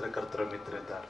ಪತ್ರಕರ್ತರ ಮಿತ್ರರಿದ್ದಾರೆ.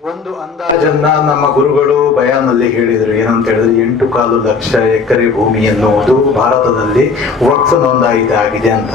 ಒಂದು ಅಂದಾಜನ್ನ ನಮ್ಮ ಗುರುಗಳು ಬಯಾನಲ್ಲಿ ಹೇಳಿದರು. ಏನಂತ ಹೇಳಿದ್ರೆ 8.25 ಲಕ್ಷ ಎಕರೆ ಭೂಮಿ ಎನ್ನುವುದು ಭಾರತದಲ್ಲಿ ವಕ್ಫ್ ನೋಂದಾಯಿತ ಆಗಿದೆ ಅಂತ.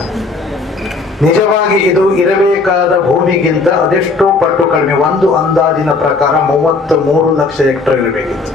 ನಿಜವಾಗಿ ಇದು ಇರಬೇಕಾದ ಭೂಮಿಗಿಂತ ಅದೆಷ್ಟೋ ಪಟ್ಟು ಕಡಿಮೆ. ಒಂದು ಅಂದಾಜಿನ ಪ್ರಕಾರ 33 ಲಕ್ಷ ಹೆಕ್ಟೇರ್ ಇರಬೇಕಿತ್ತು.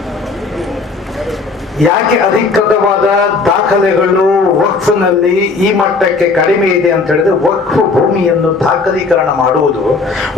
ಯಾಕೆ ಅಧಿಕೃತವಾದ ದಾಖಲೆಗಳು ವಕ್ಫ್ ನಲ್ಲಿ ಈ ಮಟ್ಟಕ್ಕೆ ಕಡಿಮೆ ಇದೆ ಅಂತ ಹೇಳಿದ್ರೆ, ವಕ್ಫ್ ಭೂಮಿಯನ್ನು ದಾಖಲೀಕರಣ ಮಾಡುವುದು,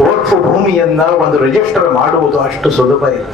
ವಕ್ಫ್ ಭೂಮಿಯನ್ನ ಒಂದು ರಿಜಿಸ್ಟರ್ ಮಾಡುವುದು ಅಷ್ಟು ಸುಲಭ ಇಲ್ಲ.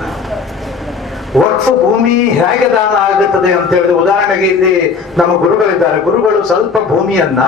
ವಕ್ಫ್ ಭೂಮಿ ಹೇಗೆ ದಾನ ಆಗುತ್ತದೆ ಅಂತ ಹೇಳಿದ್ರೆ, ಉದಾಹರಣೆಗೆ ಇಲ್ಲಿ ನಮ್ಮ ಗುರುಗಳಿದ್ದಾರೆ. ಗುರುಗಳು ಸ್ವಲ್ಪ ಭೂಮಿಯನ್ನ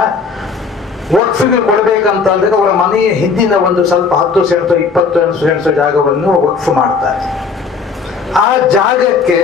ವಕ್ಫಿಗೆ ಕೊಡಬೇಕಂತ ಅಂದ್ರೆ ಅವರ ಮನೆಯ ಹಿಂದಿನ ಒಂದು ಸ್ವಲ್ಪ 10 ಸೆಂಟ್ಸ್ 20 ಸೆಂಟ್ಸ್ ಜಾಗವನ್ನು ವಕ್ಫ್ ಮಾಡ್ತಾರೆ. ಆ ಜಾಗಕ್ಕೆ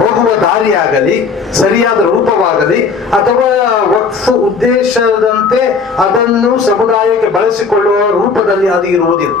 ಹೋಗುವ ದಾರಿ ಆಗಲಿ, ಸರಿಯಾದ ರೂಪವಾಗಲಿ, ಅಥವಾ ವಕ್ಫ್ ಉದ್ದೇಶದಂತೆ ಅದನ್ನು ಸಮುದಾಯಕ್ಕೆ ಬಳಸಿಕೊಳ್ಳುವ ರೂಪದಲ್ಲಿ ಅದು ಇರುವುದಿಲ್ಲ.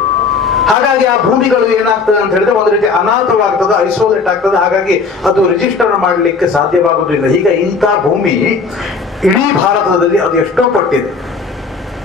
ಹಾಗಾಗಿ ಆ ಭೂಮಿಗಳು ಏನಾಗ್ತದೆ ಅಂತ ಹೇಳಿದ್ರೆ ಒಂದು ರೀತಿ ಅನಾಥವಾಗ್ತದೆ, ಐಸೋಲೇಟ್ ಆಗ್ತದೆ. ಹಾಗಾಗಿ ಅದು ರಿಜಿಸ್ಟರ್ ಮಾಡಲಿಕ್ಕೆ ಸಾಧ್ಯವಾಗುವುದಿಲ್ಲ. ಈಗ ಇಂಥ ಭೂಮಿ ಇಡೀ ಭಾರತದಲ್ಲಿ ಅದು ಎಷ್ಟೋ ಪಟ್ಟಿದೆ.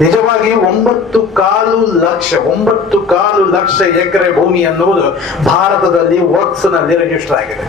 ನಿಜವಾಗಿ 9.25 ಲಕ್ಷ ಎಕರೆ ಭೂಮಿ ಅನ್ನುವುದು ಭಾರತದಲ್ಲಿ ವಕ್ಫ್ ನಲ್ಲಿ ರಿಜಿಸ್ಟರ್ ಆಗಿದೆ.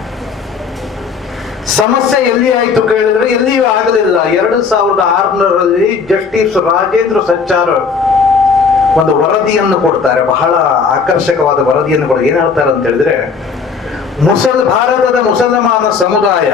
ಸಮಸ್ಯೆ ಎಲ್ಲಿ ಆಯ್ತು ಕೇಳಿದ್ರೆ ಎಲ್ಲಿಯೂ ಆಗಲಿಲ್ಲ. 2006ರಲ್ಲಿ ಜಸ್ಟಿಸ್ ರಾಜೇಂದ್ರ ಸಚ್ಚಾರ್ ಒಂದು ವರದಿಯನ್ನು ಕೊಡ್ತಾರೆ, ಬಹಳ ಆಕರ್ಷಕವಾದ ವರದಿಯನ್ನು ಕೊಡ್ತಾರೆ. ಏನ್ ಹೇಳ್ತಾರೆ ಅಂತ ಹೇಳಿದ್ರೆ, ಭಾರತದ ಮುಸಲ್ಮಾನ ಸಮುದಾಯ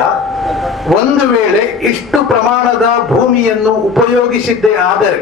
ಒಂದು ವೇಳೆ ಇಷ್ಟು ಪ್ರಮಾಣದ ಭೂಮಿಯನ್ನು ಉಪಯೋಗಿಸಿದ್ದೇ ಆದರೆ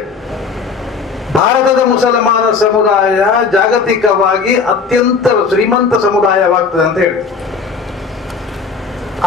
ಭಾರತದ ಮುಸಲ್ಮಾನ ಸಮುದಾಯ ಜಾಗತಿಕವಾಗಿ ಅತ್ಯಂತ ಶ್ರೀಮಂತ ಸಮುದಾಯವಾಗ್ತದೆ ಅಂತ ಹೇಳಿ.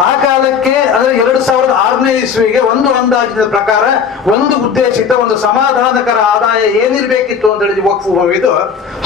ಆ ಕಾಲಕ್ಕೆ ಅಂದ್ರೆ 2006ನೇ ಇಸ್ವಿಗೆ ಒಂದು ಅಂದಾಜಿನ ಪ್ರಕಾರ ಒಂದು ಉದ್ದೇಶಿತ ಒಂದು ಸಮಾಧಾನಕರ ಆದಾಯ ಏನಿರ್ಬೇಕಿತ್ತು ಅಂತ ಹೇಳಿದ್ರೆ ವಕ್ಫ್ ಭೂಮಿದು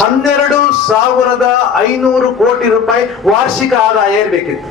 12,500 ಕೋಟಿ ರೂಪಾಯಿ ವಾರ್ಷಿಕ ಆದಾಯ ಇರ್ಬೇಕಿತ್ತು.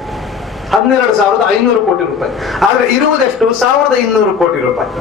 12,500 ಕೋಟಿ ರೂಪಾಯಿ. ಆದ್ರೆ ಇರುವುದೆಷ್ಟು 1,200 ಕೋಟಿ ರೂಪಾಯಿ.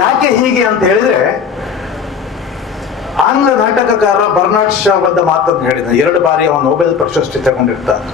ಯಾಕೆ ಹೀಗೆ ಅಂತ ಹೇಳಿದ್ರೆ, ಆಂಗ್ಲ ನಾಟಕಕಾರ ಬರ್ನಾರ್ಡ್ ಶಾ ಬಂದ ಮಾತನ್ನು ಹೇಳಿದ. 2 ಬಾರಿ ಅವನು ನೊಬೆಲ್ ಪ್ರಶಸ್ತಿ ತಗೊಂಡಿರ್ತಾನೆ.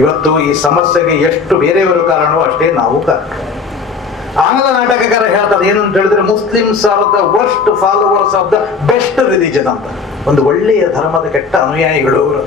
ಇವತ್ತು ಈ ಸಮಸ್ಯೆಗೆ ಎಷ್ಟು ಬೇರೆಯವರು ಕಾರಣವೋ ಅಷ್ಟೇ ನಾವು ಕಾರಣ. ಆಂಗ್ಲ ನಾಟಕಕಾರ ಹೇಳ್ತಾರೆ ಏನಂತ ಹೇಳಿದ್ರೆ, Muslims are the worst followers of the best religion ಅಂತ. ಒಂದು ಒಳ್ಳೆಯ ಧರ್ಮದ ಕೆಟ್ಟ ಅನುಯಾಯಿಗಳು ಅವರು.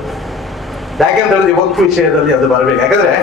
ಯಾಕೆಂತ ಹೇಳಿದ್ರೆ ವಕ್ಫ್ ವಿಷಯದಲ್ಲಿ ಅದು ಬರಬೇಕು. ಯಾಕಂದ್ರೆ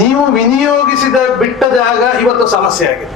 ನೀವು ವಿನಿಯೋಗಿಸಿದ ಬಿಟ್ಟ ಜಾಗ ಇವತ್ತು ಸಮಸ್ಯೆ ಆಗಿದೆ.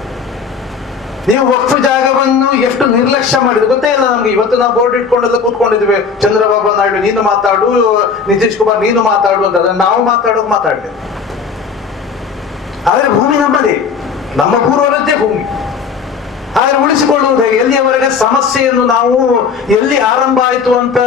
ನೀವು ವಕ್ಫ್ ಜಾಗವನ್ನು ಎಷ್ಟು ನಿರ್ಲಕ್ಷ್ಯ ಮಾಡಿದ್ರೆ ಗೊತ್ತೇ ಇಲ್ಲ ನಮ್ಗೆ. ಇವತ್ತು ನಾವು ಬೋರ್ಡ್ ಇಟ್ಕೊಂಡೆಲ್ಲ ಕೂತ್ಕೊಂಡಿದ್ವಿ, ಚಂದ್ರಬಾಬು ನಾಯ್ಡು ನೀನು ಮಾತಾಡು, ನಿತೀಶ್ ಕುಮಾರ್ ನೀನು ಮಾತಾಡು ಅಂತ. ನಾವು ಮಾತಾಡಿದೆ. ಆದ್ರೆ ಭೂಮಿ ನಮ್ಮದೇ, ನಮ್ಮ ಪೂರ್ವರದ್ದೇ ಭೂಮಿ. ಆದ್ರೆ ಉಳಿಸಿಕೊಳ್ಳುವುದು ಹೇಗೆ? ಎಲ್ಲಿಯವರೆಗೆ ಸಮಸ್ಯೆಯನ್ನು ನಾವು ಎಲ್ಲಿ ಆರಂಭ ಆಯಿತು ಅಂತ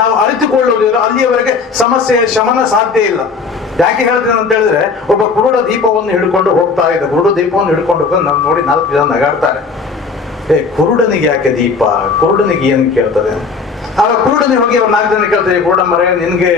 ನಾವು ಅರಿತುಕೊಳ್ಳುವುದಿಲ್ಲ, ಅಲ್ಲಿಯವರೆಗೆ ಸಮಸ್ಯೆಯ ಶಮನ ಸಾಧ್ಯ ಇಲ್ಲ. ಯಾಕೆ ಹೇಳ್ತೇನೆ ಅಂತ ಹೇಳಿದ್ರೆ, ಒಬ್ಬ ಕುರುಡ ದೀಪವನ್ನು ಹಿಡ್ಕೊಂಡು ಹೋಗ್ತಾ ಇದ್ದ. ಕುರುಡ ದೀಪವನ್ನು ಹಿಡ್ಕೊಂಡು ಹೋಗೋದು ನಾವು ನೋಡಿ 4 ಜನ ನಗಾಡ್ತಾರೆ. ಕುರುಡನಿಗೆ ಯಾಕೆ ದೀಪ, ಕುರುಡನಿಗೆ ಏನು ಕೇಳ್ತದೆ? ಆಗ ಕುರುಡನಿಗೆ ಹೋಗಿ ಅವ್ರು 4 ಜನ ಕೇಳ್ತಾರೆ, ಕುರುಡ ಮರೆ ನಿನ್ಗೆ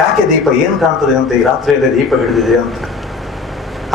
ಯಾಕೆ ದೀಪ, ಏನ್ ಕಾಣ್ತದೆ ಅಂತ, ಈ ರಾತ್ರಿಯಲ್ಲಿ ದೀಪ ಹಿಡಿದಿದೆ ಅಂತ.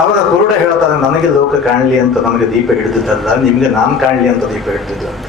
ಅವಾಗ ಕುರುಡ ಹೇಳ್ತಾರೆ, ನನಗೆ ಲೋಕ ಕಾಣ್ಲಿ ಅಂತ ನನಗೆ ದೀಪ ಹಿಡಿದಿದ್ದಲ್ಲ, ನಿಮ್ಗೆ ನಾನ್ ಕಾಣ್ಲಿ ಅಂತ ದೀಪ ಹಿಡಿದಿದ್ದು ಅಂತ.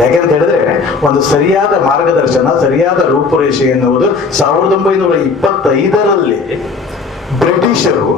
ಯಾಕೆಂತ ಹೇಳಿದ್ರೆ ಒಂದು ಸರಿಯಾದ ಮಾರ್ಗದರ್ಶನ, ಸರಿಯಾದ ರೂಪುರೇಷೆ ಎನ್ನುವುದು 1925ರಲ್ಲಿ ಬ್ರಿಟಿಷರು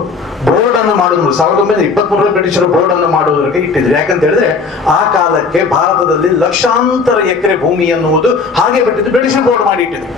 ಬೋರ್ಡ್ ಅನ್ನು ಮಾಡುವುದು. 1923ರಲ್ಲಿ ಬ್ರಿಟಿಷರು ಬೋರ್ಡ್ ಅನ್ನು ಮಾಡುವುದಕ್ಕೆ ಇಟ್ಟಿದ್ರು. ಯಾಕಂತ ಹೇಳಿದ್ರೆ ಆ ಕಾಲಕ್ಕೆ ಭಾರತದಲ್ಲಿ ಲಕ್ಷಾಂತರ ಎಕರೆ ಭೂಮಿ ಎನ್ನುವುದು ಹಾಗೆ ಬಿಟ್ಟಿದ್ದು, ಬ್ರಿಟಿಷರು ಬೋರ್ಡ್ ಮಾಡಿ ಇಟ್ಟಿದ್ರು.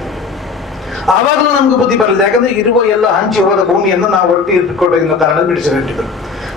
ಆವಾಗಲೂ ನಮ್ಗೆ ಬುದ್ಧಿ ಬರಲಿಲ್ಲ. ಯಾಕಂದ್ರೆ ಇರುವ ಎಲ್ಲ ಹಂಚಿ ಹೋದ ಭೂಮಿಯನ್ನು ನಾವು ಒಟ್ಟಿ ಇಟ್ಕೊಡೋ ಎನ್ನುವ ಕಾರಣ ಬ್ರಿಟಿಷರು ಇಟ್ಟಿದ್ರು.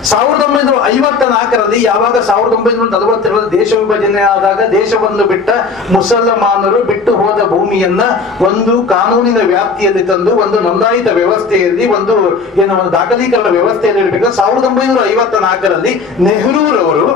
1954ರಲ್ಲಿ ಯಾವಾಗ 1942ರಲ್ಲಿ ದೇಶ ವಿಭಜನೆ ಆದಾಗ ದೇಶವನ್ನು ಬಿಟ್ಟ ಮುಸಲ್ಮಾನರು ಬಿಟ್ಟು ಹೋದ ಭೂಮಿಯನ್ನ ಒಂದು ಕಾನೂನಿನ ವ್ಯಾಪ್ತಿಯಲ್ಲಿ ತಂದು ಒಂದು ನೋಂದಾಯಿತ ವ್ಯವಸ್ಥೆಯಲ್ಲಿ ಒಂದು ದಾಖಲೀಕರಣ ವ್ಯವಸ್ಥೆಯಲ್ಲಿ ಇರಬೇಕು. 1954ರಲ್ಲಿ ನೆಹರೂರವರು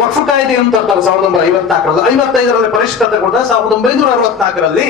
ವಕ್ಫ್ ಕಾಯ್ದೆ ಅಂತ 1954ರಲ್ಲಿ, 55ರಲ್ಲಿ ಪರಿಷ್ಕೃತಗೊಂಡ 1964ರಲ್ಲಿ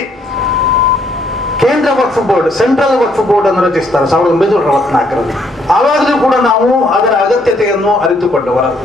ಕೇಂದ್ರ ವಕ್ಫ್ ಬೋರ್ಡ್, ಸೆಂಟ್ರಲ್ ವಕ್ಫ್ ಬೋರ್ಡ್ ಅನ್ನು ರಚಿಸ್ತಾರೆ 1964ರಲ್ಲಿ. ಆವಾಗಲೂ ಕೂಡ ನಾವು ಅದರ ಅಗತ್ಯತೆಯನ್ನು ಅರಿತುಕೊಂಡವರಲ್ಲ.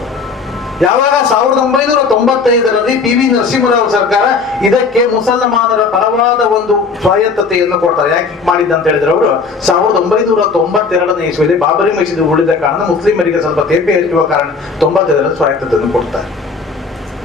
ಯಾವಾಗ 1995ರಲ್ಲಿ PV ನರಸಿಂಹರಾವ್ ಸರ್ಕಾರ ಇದಕ್ಕೆ ಮುಸಲ್ಮಾನರ ಪರವಾದ ಒಂದು ಸ್ವಾಯತ್ತತೆಯನ್ನು ಕೊಡ್ತಾರೆ. ಯಾಕೆ ಮಾಡಿದ್ದಂತ ಹೇಳಿದ್ರೆ, ಅವರು 1992ನೇ ಇಸ್ವಿಯಲ್ಲಿ ಬಾಬರಿ ಮಸೀದಿ ಉಳಿದ ಕಾರಣ ಮುಸ್ಲಿಮರಿಗೆ ಸ್ವಲ್ಪ ತೇಪೆ ಹೆಚ್ಚುವ ಕಾರಣ 95ರಲ್ಲಿ ಸ್ವಾಯತ್ತತೆಯನ್ನು ಕೊಡ್ತಾರೆ.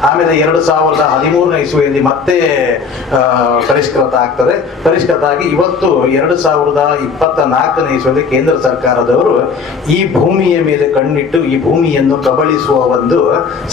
ಆಮೇಲೆ 2013ನೇ ಇಸ್ವಿಯಲ್ಲಿ ಮತ್ತೆ ಪರಿಷ್ಕೃತ ಆಗ್ತದೆ. ಪರಿಷ್ಕೃತ ಆಗಿ ಇವತ್ತು 2024ನೇ ಇಸ್ವಿಯಲ್ಲಿ ಕೇಂದ್ರ ಸರ್ಕಾರದವರು ಈ ಭೂಮಿಯ ಮೇಲೆ ಕಣ್ಣಿಟ್ಟು ಈ ಭೂಮಿಯನ್ನು ಕಬಳಿಸುವ ಒಂದು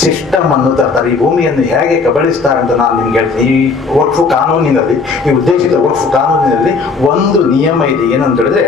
ಸಿಸ್ಟಮ್ ಅನ್ನು ತರ್ತಾರೆ. ಈ ಭೂಮಿಯನ್ನು ಹೇಗೆ ಕಬಳಿಸ್ತಾರೆ ಅಂತ ನಾನು ನಿಮ್ಗೆ ಹೇಳ್ತೀನಿ. ಈ ವಕ್ಫ್ ಕಾನೂನಿನಲ್ಲಿ, ಈ ಉದ್ದೇಶಿತ ವಕ್ಫ್ ಕಾನೂನಿನಲ್ಲಿ ಒಂದು ನಿಯಮ ಇದೆ. ಏನಂತ ಹೇಳಿದ್ರೆ,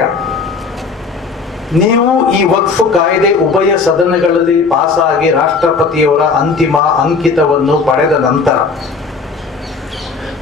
ನೀವು ಈ ವಕ್ಫ್ ಕಾಯ್ದೆ ಉಭಯ ಸದನಗಳಲ್ಲಿ ಪಾಸಾಗಿ ರಾಷ್ಟ್ರಪತಿಯವರ ಅಂತಿಮ ಅಂಕಿತವನ್ನು ಪಡೆದ ನಂತರ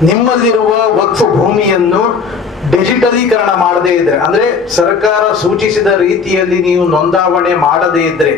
ನಿಮ್ಮಲ್ಲಿರುವ ವಕ್ಫ್ ಭೂಮಿಯನ್ನು ಡಿಜಿಟಲೀಕರಣ ಮಾಡದೇ ಇದ್ರೆ, ಅಂದ್ರೆ ಸರ್ಕಾರ ಸೂಚಿಸಿದ ರೀತಿಯಲ್ಲಿ ನೀವು ನೋಂದಾವಣೆ ಮಾಡದೇ ಇದ್ರೆ,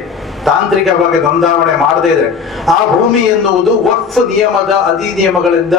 ತಾಂತ್ರಿಕವಾಗಿ ನೋಂದಾವಣೆ ಮಾಡದೇ ಇದ್ರೆ, ಆ ಭೂಮಿ ಎನ್ನುವುದು ವಕ್ಫ್ ನಿಯಮದ ಅಧಿನಿಯಮಗಳಿಂದ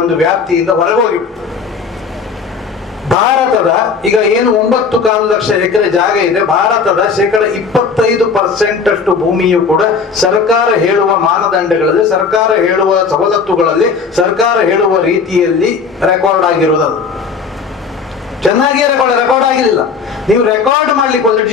ಒಂದು ವ್ಯಾಪ್ತಿಯಿಂದ ಹೊರಗೋಗಿ ಭಾರತದ ಈಗ ಏನು 9.4 ಲಕ್ಷ ಎಕರೆ ಜಾಗ ಇದೆ, ಭಾರತದ 25% ಅಷ್ಟು ಭೂಮಿಯು ಕೂಡ ಸರ್ಕಾರ ಹೇಳುವ ಮಾನದಂಡಗಳಲ್ಲಿ, ಸರ್ಕಾರ ಹೇಳುವ ಸವಲತ್ತುಗಳಲ್ಲಿ, ಸರ್ಕಾರ ಹೇಳುವ ರೀತಿಯಲ್ಲಿ ರೆಕಾರ್ಡ್ ಆಗಿರುವುದಲ್ಲ. ಚೆನ್ನಾಗಿ ರೆಕಾರ್ಡ್ ಆಗಿರಲಿಲ್ಲ. ನೀವು ರೆಕಾರ್ಡ್ ಮಾಡ್ಲಿಕ್ಕೆ ಹೋದ್ರೆ,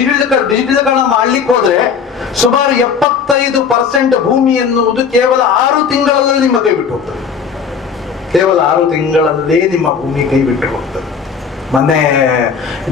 ಡಿಜಿಟಲೀಕರಣ ಮಾಡ್ಲಿಕ್ಕೆ ಹೋದ್ರೆ ಸುಮಾರು 75% ಭೂಮಿ ಎನ್ನುವುದು ಕೇವಲ 6 ತಿಂಗಳಲ್ಲಿ ನಿಮ್ಮ ಕೈ ಬಿಟ್ಟು ಹೋಗ್ತದೆ. ಕೇವಲ 6 ತಿಂಗಳಲ್ಲೇ ನಿಮ್ಮ ಭೂಮಿ ಕೈ ಬಿಟ್ಟು ಹೋಗ್ತದೆ. ಮೊನ್ನೆ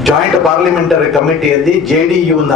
ಜಾಯಿಂಟ್ ಪಾರ್ಲಿಮೆಂಟರಿ ಕಮಿಟಿಯಲ್ಲಿ JDU-ನ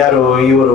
ಯಾರು ಇವರು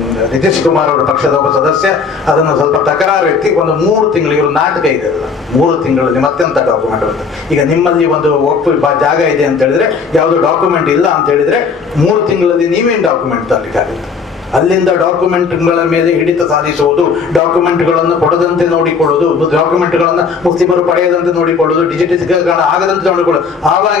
ನಿತೀಶ್ ಕುಮಾರ್ ಅವರ ಪಕ್ಷದ ಒಬ್ಬ ಸದಸ್ಯ ಅದನ್ನು ಸ್ವಲ್ಪ ತಕರಾರು ಎತ್ತಿ ಒಂದು 3 ತಿಂಗಳು, ಇವರು ನಾಟಕ ಇದೆ ಅಲ್ಲ, 3 ತಿಂಗಳಲ್ಲಿ ಮತ್ತೆಂತ ಡಾಕ್ಯುಮೆಂಟ್ ಬರುತ್ತೆ. ಈಗ ನಿಮ್ಮಲ್ಲಿ ಒಂದು ಒಪ್ಪು ಜಾಗ ಇದೆ ಅಂತ ಹೇಳಿದ್ರೆ, ಯಾವುದು ಡಾಕ್ಯುಮೆಂಟ್ ಇಲ್ಲ ಅಂತ ಹೇಳಿದ್ರೆ 3 ತಿಂಗಳಲ್ಲಿ ನೀವೇನು ಡಾಕ್ಯುಮೆಂಟ್ ತರಲಿಕ್ಕಾಗುತ್ತೆ? ಅಲ್ಲಿಂದ ಡಾಕ್ಯುಮೆಂಟ್ಗಳ ಮೇಲೆ ಹಿಡಿತ ಸಾಧಿಸುವುದು, ಡಾಕ್ಯುಮೆಂಟ್ಗಳನ್ನು ಕೊಡದಂತೆ ನೋಡಿಕೊಳ್ಳುವುದು, ಡಾಕ್ಯುಮೆಂಟ್ಗಳನ್ನ ಮುಸ್ಲಿಮರು ಪಡೆಯದಂತೆ ನೋಡಿಕೊಳ್ಳುವುದು, ಡಿಜಿಟಲೀಕರಣ ಆಗದಂತೆ ನೋಡಿಕೊಳ್ಳುವುದು. ಆವಾಗ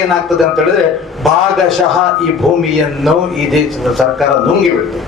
ಏನಾಗ್ತದೆ ಅಂತ ಹೇಳಿದ್ರೆ, ಭಾಗಶಃ ಈ ಭೂಮಿಯನ್ನು ಈ ದೇಶದ ಸರ್ಕಾರ ನುಂಗಿಬಿಡ್ತದೆ.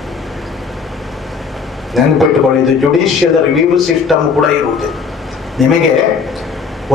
ನೆನಪಿಟ್ಟುಕೊಳ್ಳಿ, ಇದು ಜುಡಿಷಿಯಲ್ ರಿವ್ಯೂ ಸಿಸ್ಟಮ್ ಕೂಡ ಇರುವುದಿಲ್ಲ. ನಿಮಗೆ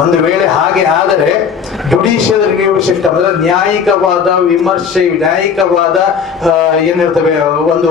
ಒಂದು ವೇಳೆ ಹಾಗೆ ಆದರೆ ಜುಡಿಷಿಯಲ್ ರಿವ್ಯೂ ಸಿಸ್ಟಮ್ ಅಂದ್ರೆ ನ್ಯಾಯಿಕವಾದ ವಿಮರ್ಶೆ, ನ್ಯಾಯಿಕವಾದ ಏನಿರ್ತವೆ ಒಂದು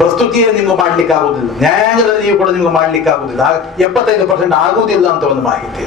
ಪ್ರಸ್ತುತಿಯ ನಿಮ್ಗೆ ಮಾಡ್ಲಿಕ್ಕೆ ಆಗುದಿಲ್ಲ. ನ್ಯಾಯಾಂಗದಲ್ಲಿಯೂ ಕೂಡ ನಿಮ್ಗೆ ಮಾಡ್ಲಿಕ್ಕೆ ಆಗುದಿಲ್ಲ. 75% ಆಗುವುದಿಲ್ಲ ಅಂತ ಒಂದು ಮಾಹಿತಿ.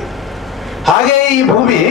ಹಾಗೆ ಈ ಭೂಮಿ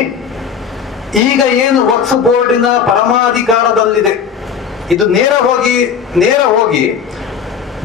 ಈಗ ಏನು ವಕ್ಫ್ ಬೋರ್ಡಿನ ಪರಮಾಧಿಕಾರದಲ್ಲಿದೆ, ಇದು ನೇರ ಹೋಗಿ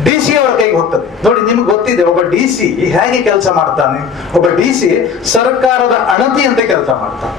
DC ಅವರ ಕೈಗೆ ಹೋಗ್ತದೆ. ನೋಡಿ, ನಿಮ್ಗೆ ಗೊತ್ತಿದೆ ಒಬ್ಬ DC ಹೇಗೆ ಕೆಲಸ ಮಾಡ್ತಾನೆ. ಒಬ್ಬ DC ಸರ್ಕಾರದ ಅಣತಿಯಂತೆ ಕೆಲಸ ಮಾಡ್ತಾನೆ.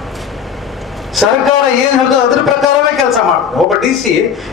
ಸರ್ಕಾರ ಏನ್ ಹೇಳ್ತದೆ ಅದ್ರ ಪ್ರಕಾರವೇ ಕೆಲಸ ಮಾಡ್ತಾನೆ. ಒಬ್ಬ DC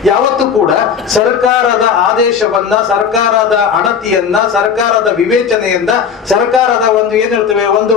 ಯಾವತ್ತೂ ಕೂಡ ಸರ್ಕಾರದ ಆದೇಶವನ್ನ, ಸರ್ಕಾರದ ಅಣತಿಯನ್ನ, ಸರ್ಕಾರದ ವಿವೇಚನೆಯನ್ನ, ಸರ್ಕಾರದ ಒಂದು ಏನ್ ಹೇಳ್ತೇವೆ ಒಂದು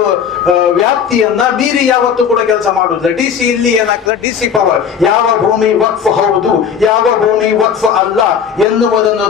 ವ್ಯಾಪ್ತಿಯನ್ನ ಮೀರಿ ಯಾವತ್ತೂ ಕೂಡ ಕೆಲಸ ಮಾಡುವುದಿಲ್ಲ. DC ಇಲ್ಲಿ ಏನಾಗ್ತದೆ, DC ಪವರ್, ಯಾವ ಭೂಮಿ ವಕ್ಫ್ ಹೌದು, ಯಾವ ಭೂಮಿ ವಕ್ಫ್ ಅಲ್ಲ ಎನ್ನುವುದನ್ನು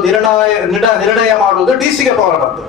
ನಿರ್ಣಯ ಮಾಡುವುದು DCಗೆ ಪವರ್ ಬರ್ತದೆ.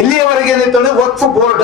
ಇಲ್ಲಿಯವರೆಗೆ ಏನಿತ್ತು, ವಕ್ಫ್ ಬೋರ್ಡ್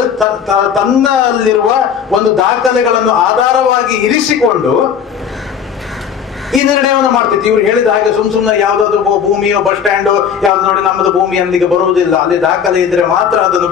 ತನ್ನಲ್ಲಿರುವ ಒಂದು ದಾಖಲೆಗಳನ್ನು ಆಧಾರವಾಗಿ ಇರಿಸಿಕೊಂಡು ಈ ನಿರ್ಣಯವನ್ನು ಮಾಡ್ತಿತ್ತು. ಇವ್ರು ಹೇಳಿದ ಹಾಗೆ ಸುಮ್ನೆ ಯಾವ್ದಾದ್ರು ಭೂಮಿಯೋ ಬಸ್ ಸ್ಟ್ಯಾಂಡೋ ಯಾವ್ದು ನೋಡಿ ನಮ್ಮದು ಭೂಮಿ ಅಲ್ಲಿಗೆ ಬರುವುದಿಲ್ಲ, ಅಲ್ಲಿ ದಾಖಲೆ ಇದ್ರೆ ಮಾತ್ರ ಅದನ್ನು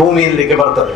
ಭೂಮಿ ಇಲ್ಲಿಗೆ ಬರ್ತದೆ.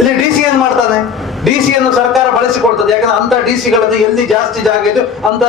ಇಲ್ಲಿ DC ಏನ್ ಮಾಡ್ತಾನೆ, DC-ಯನ್ನು ಸರ್ಕಾರ ಬಳಸಿಕೊಳ್ತದೆ. ಯಾಕಂದ್ರೆ ಅಂತ DC-ಗಳನ್ನು ಎಲ್ಲಿ ಜಾಸ್ತಿ ಜಾಗ ಇದೆ ಅಂತ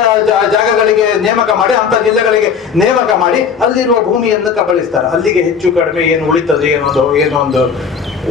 ಜಾಗಗಳಿಗೆ ನೇಮಕ ಮಾಡಿ, ಅಂತ ಜಿಲ್ಲೆಗಳಿಗೆ ನೇಮಕ ಮಾಡಿ ಅಲ್ಲಿರುವ ಭೂಮಿಯನ್ನು ಕಬಳಿಸ್ತಾರೆ. ಅಲ್ಲಿಗೆ ಹೆಚ್ಚು ಕಡಿಮೆ ಏನು ಉಳಿತದೆ, ಏನೋ ಒಂದು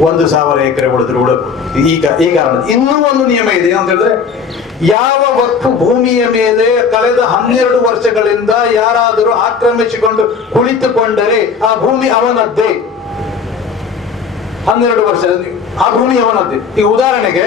1,000 ಎಕರೆ ಉಳಿದ್ರು ಈ ಕಾರಣ. ಇನ್ನೂ ಒಂದು ನಿಯಮ ಇದೆ, ಏನಂತ ಹೇಳಿದ್ರೆ, ಯಾವ ವಕ್ಫ್ ಭೂಮಿಯ ಮೇಲೆ ಕಳೆದ 12 ವರ್ಷಗಳಿಂದ ಯಾರಾದರೂ ಆಕ್ರಮಿಸಿಕೊಂಡು ಕುಳಿತುಕೊಂಡರೆ ಆ ಭೂಮಿ ಅವನದ್ದೇ. 12 ವರ್ಷ ಆ ಭೂಮಿ ಅವನದ್ದೇ. ಈಗ ಉದಾಹರಣೆಗೆ,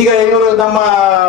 ಈಗ ಇವರು ನಮ್ಮ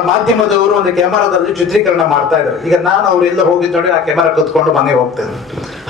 ಮಾಧ್ಯಮದವರು ಒಂದು ಕ್ಯಾಮರಾದಲ್ಲಿ ಚಿತ್ರೀಕರಣ ಮಾಡ್ತಾ ಇದ್ದಾರೆ. ಈಗ ನಾನು ಅವರೆಲ್ಲ ಹೋಗಿದ್ದು ನೋಡಿ ಆ ಕ್ಯಾಮರಾ ಕತ್ಕೊಂಡು ಮನೆಗೆ ಹೋಗ್ತೇನೆ.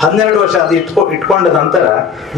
12 ವರ್ಷ ಅದು ಇಟ್ಕೊಂಡ ನಂತರ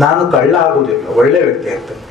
ನಾನು ಕಳ್ಳ ಆಗುವುದಿಲ್ಲ, ಒಳ್ಳೆ ವ್ಯಕ್ತಿ ಆಗ್ತೇನೆ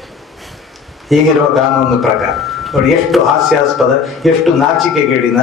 ಈಗಿರುವ ಕಾನೂನು ಪ್ರಕಾರ. ನೋಡಿ ಎಷ್ಟು ಹಾಸ್ಯಾಸ್ಪದ, ಎಷ್ಟು ನಾಚಿಕೆಗೇಡಿನ,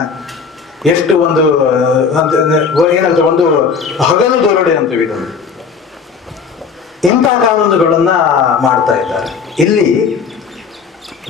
ಎಷ್ಟು ಒಂದು ಏನಂತ ಒಂದು ಹಗಲು ದೊರಡೆ ಅಂತೀವಿ ಇದನ್ನು. ಇಂತಹ ಕಾನೂನುಗಳನ್ನ ಮಾಡ್ತಾ ಇದ್ದಾರೆ. ಇಲ್ಲಿ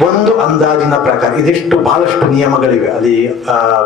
ಒಂದು ಅಂದಾಜಿನ ಪ್ರಕಾರ ಇದಿಷ್ಟು ಬಹಳಷ್ಟು ನಿಯಮಗಳಿವೆ. ಅಲ್ಲಿ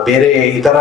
ಬೇರೆ ಇತರ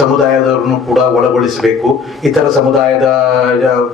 ಸಮುದಾಯದವ್ರನ್ನು ಕೂಡ ಒಳಗೊಳಿಸಬೇಕು, ಇತರ ಸಮುದಾಯದ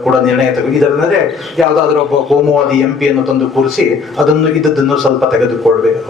ಕೂಡ ನಿರ್ಣಯ ಇದರಂದ್ರೆ ಯಾವ್ದಾದ್ರು ಒಬ್ಬ ಕೋಮುವಾದಿ MP-ಯನ್ನು ತಂದು ಕೂರಿಸಿ ಇದನ್ನು ಸ್ವಲ್ಪ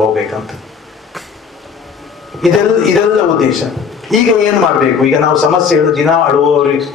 ಹೋಗ್ಬೇಕಂತ ಇದೆಲ್ಲ ಉದ್ದೇಶ. ಈಗ ಏನ್ ಮಾಡ್ಬೇಕು, ಈಗ ನಾವು ಸಮಸ್ಯೆಗಳು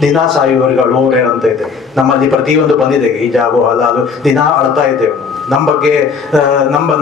ದಿನ ಸಾಯುವವರಿಗೆ ಅಳುವವರೇ ಅಂತ ಇದೆ. ನಮ್ಮಲ್ಲಿ ಪ್ರತಿಯೊಂದು ಬಂದಿದೆ, ಹಿಜಾಬು ಹಲಾಲು ದಿನ ಅಳ್ತಾ ಇದ್ದೇವೆ. ನಮ್ಮ ಬಗ್ಗೆ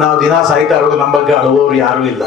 ನಾವು ದಿನ ಸಾಯ್ತಾ ಇರೋದು, ನಮ್ಮ ಬಗ್ಗೆ ಅಳುವವರು ಯಾರು ಇಲ್ಲ.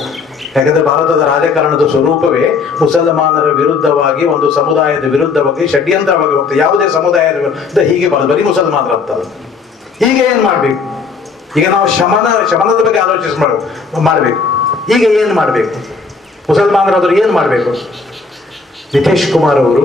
ಯಾಕಂದ್ರೆ ಭಾರತದ ರಾಜಕಾರಣದ ಸ್ವರೂಪವೇ ಮುಸಲ್ಮಾನರ ವಿರುದ್ಧವಾಗಿ, ಒಂದು ಸಮುದಾಯದ ವಿರುದ್ಧವಾಗಿ ಷಡ್ಯಂತ್ರವಾಗಿ ಹೋಗ್ತದೆ. ಯಾವುದೇ ಸಮುದಾಯದ ವಿರುದ್ಧ ಹೀಗೆ ಬರೋದು, ಬರೀ ಮುಸಲ್ಮಾನರ ಅಂತಲ್ಲ. ಈಗ ಏನ್ ಮಾಡ್ಬೇಕು? ಈಗ ನಾವು ಶಮನದ ಬಗ್ಗೆ ಮಾಡ್ಬೇಕು. ಈಗ ಏನ್ ಮಾಡ್ಬೇಕು? ಮುಸಲ್ಮಾನರಾದ್ರು ಏನ್ ಮಾಡ್ಬೇಕು? ನಿತೀಶ್ ಕುಮಾರ್ ಅವರು,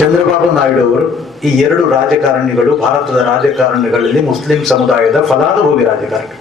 ಚಂದ್ರಬಾಬು ನಾಯ್ಡು ಅವರು, ಈ ಎರಡು ರಾಜಕಾರಣಿಗಳು ಭಾರತದ ರಾಜಕಾರಣಿಗಳಲ್ಲಿ ಮುಸ್ಲಿಂ ಸಮುದಾಯದ ಫಲಾನುಭವಿ ರಾಜಕಾರಣಿ.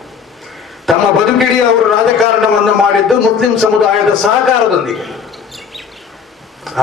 ತಮ್ಮ ಬದುಕಿಡೀ ಅವರು ರಾಜಕಾರಣವನ್ನು ಮಾಡಿದ್ದು ಮುಸ್ಲಿಂ ಸಮುದಾಯದ ಸಹಕಾರದೊಂದಿಗೆ.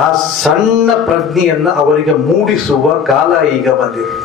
ಆ ಸಣ್ಣ ಪ್ರಜ್ಞೆಯನ್ನ ಅವರಿಗೆ ಮೂಡಿಸುವ ಕಾಲ ಈಗ ಬಂದಿದೆ.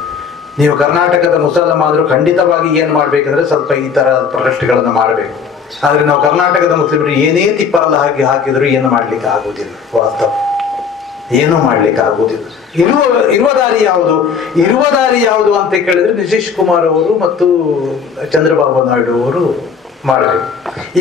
ನೀವು ಕರ್ನಾಟಕದ ಮುಸಲ್ಮಾನರು ಖಂಡಿತವಾಗಿ ಏನ್ ಮಾಡ್ಬೇಕಂದ್ರೆ ಸ್ವಲ್ಪ ಈ ತರ ಪ್ರೊಟೆಸ್ಟ್ಗಳನ್ನು ಮಾಡಬೇಕು. ಆದ್ರೆ ನಾವು ಕರ್ನಾಟಕದ ಮುಸ್ಲಿಮರು ಏನೇ ತಿಪ್ಪರಲ್ಲ ಹಾಕಿದ್ರು ಏನು ಮಾಡ್ಲಿಕ್ಕೆ ಆಗುವುದಿಲ್ಲ. ವಾಸ್ತವ ಏನೂ ಮಾಡ್ಲಿಕ್ಕೆ ಆಗುವುದಿಲ್ಲ. ಇರುವ ದಾರಿ ಯಾವುದು ಅಂತ ಕೇಳಿದ್ರೆ ನಿತೀಶ್ ಕುಮಾರ್ ಅವರು ಮತ್ತು ಚಂದ್ರಬಾಬು ನಾಯ್ಡು ಅವರು ಮಾಡಬೇಕು.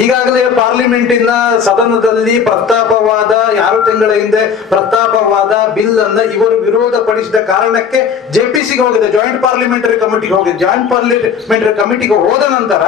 ಈಗಾಗಲೇ ಪಾರ್ಲಿಮೆಂಟಿನ ಸದನದಲ್ಲಿ ಪ್ರಸ್ತಾಪವಾದ 6 ತಿಂಗಳ ಹಿಂದೆ ಪ್ರಸ್ತಾಪವಾದ ಬಿಲ್ ಅನ್ನ ಇವರು ವಿರೋಧ ಪಡಿಸಿದ ಕಾರಣಕ್ಕೆ ಜೆಪಿಸಿಗೆ ಹೋಗಿದೆ, ಜಾಯಿಂಟ್ ಪಾರ್ಲಿಮೆಂಟರಿ ಕಮಿಟಿಗೆ ಹೋಗಿದೆ. ಜಾಯಿಂಟ್ ಪಾರ್ಲಿಮೆಂಟರಿ ಕಮಿಟಿಗೆ ಹೋದ ನಂತರ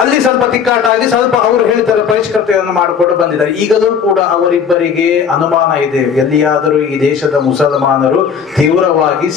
ಅಲ್ಲಿ ಸ್ವಲ್ಪ ತಿಕ್ಕಾಟ ಆಗಿ ಸ್ವಲ್ಪ ಅವರು ಹೇಳ್ತಾರೆ ಪರಿಷ್ಕೃತೆಯನ್ನು ಮಾಡಿಕೊಂಡು ಬಂದಿದ್ದಾರೆ. ಈಗಲೂ ಕೂಡ ಅವರಿಬ್ಬರಿಗೆ ಅನುಮಾನ ಇದೆ, ಎಲ್ಲಿಯಾದರೂ ಈ ದೇಶದ ಮುಸಲ್ಮಾನರು ತೀವ್ರವಾಗಿ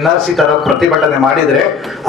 NRC ತರ ಪ್ರತಿಭಟನೆ ಮಾಡಿದ್ರೆ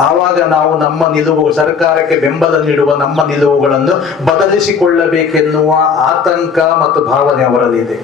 ಆವಾಗ ನಾವು ನಮ್ಮ ನಿಲುವು, ಸರ್ಕಾರಕ್ಕೆ ಬೆಂಬಲ ನೀಡುವ ನಮ್ಮ ನಿಲುವುಗಳನ್ನು ಬದಲಿಸಿಕೊಳ್ಳಬೇಕೆನ್ನುವ ಆತಂಕ ಮತ್ತು ಭಾವನೆ ಅವರಲ್ಲಿ ಇದೆ.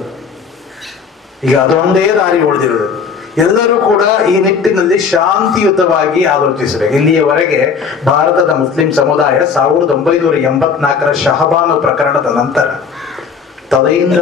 ಈಗ ಅದೊಂದೇ ದಾರಿ ಉಳಿದಿರೋದು. ಎಲ್ಲರೂ ಕೂಡ ಈ ನಿಟ್ಟಿನಲ್ಲಿ ಶಾಂತಿಯುತವಾಗಿ ಆಲೋಚಿಸಬೇಕು. ಇಲ್ಲಿಯವರೆಗೆ ಭಾರತದ ಮುಸ್ಲಿಂ ಸಮುದಾಯ 1984ರ ಶಹಬಾನು ಪ್ರಕರಣದ ನಂತರ ತಲೆಯಿಂದ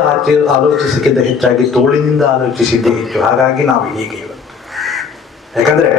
ಆಲೋಚಿಸಿಕ್ಕಿಂತ ಹೆಚ್ಚಾಗಿ ತೋಳಿನಿಂದ ಆಲೋಚಿಸಿದ್ದೇ ಹೆಚ್ಚು. ಹಾಗಾಗಿ ನಾವು ಹೀಗೆ, ಯಾಕಂದ್ರೆ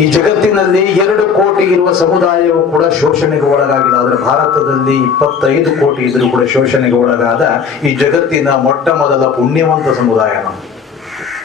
ಈ ಜಗತ್ತಿನಲ್ಲಿ 2 ಕೋಟಿ ಇರುವ ಸಮುದಾಯವು ಕೂಡ ಶೋಷಣೆಗೆ ಒಳಗಾಗಿಲ್ಲ. ಆದ್ರೆ ಭಾರತದಲ್ಲಿ 25 ಕೋಟಿ ಇದ್ರೂ ಕೂಡ ಶೋಷಣೆಗೆ ಒಳಗಾದ ಈ ಜಗತ್ತಿನ ಮೊಟ್ಟ ಮೊದಲ ಪುಣ್ಯವಂತ ಸಮುದಾಯ ನಮ್ದು.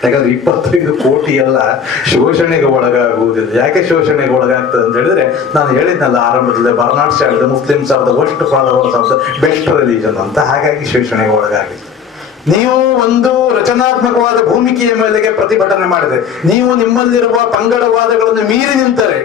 ಯಾಕಂದ್ರೆ 25 ಕೋಟಿ ಎಲ್ಲ ಶೋಷಣೆಗೆ ಒಳಗಾಗುವುದಿಲ್ಲ. ಯಾಕೆ ಶೋಷಣೆಗೆ ಒಳಗಾಗ್ತದೆ ಅಂತ ಹೇಳಿದ್ರೆ, ನಾನು ಹೇಳಿದ್ನಲ್ಲ ಆರಂಭದಲ್ಲಿ, Bernard Shah Muslims are the worst followers of the best religion ಅಂತ. ಹಾಗಾಗಿ ಶೋಷಣೆಗೆ ಒಳಗಾಗಿದೆ. ನೀವು ಒಂದು ರಚನಾತ್ಮಕವಾದ ಭೂಮಿಕೆಯ ಮೇಲೆಗೆ ಪ್ರತಿಭಟನೆ ಮಾಡಿದೆ, ನೀವು ನಿಮ್ಮಲ್ಲಿರುವ ಪಂಗಡವಾದಗಳನ್ನು ಮೀರಿ ನಿಂತರೆ,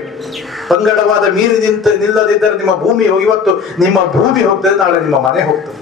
ಪಂಗಡವಾದ ಮೀರಿ ನಿಲ್ಲದಿದ್ದರೆ ನಿಮ್ಮ ಭೂಮಿ ಇವತ್ತು ನಿಮ್ಮ ಭೂಮಿ ಹೋಗ್ತದೆ, ನಾಳೆ ನಿಮ್ಮ ಮನೆ ಹೋಗ್ತದೆ.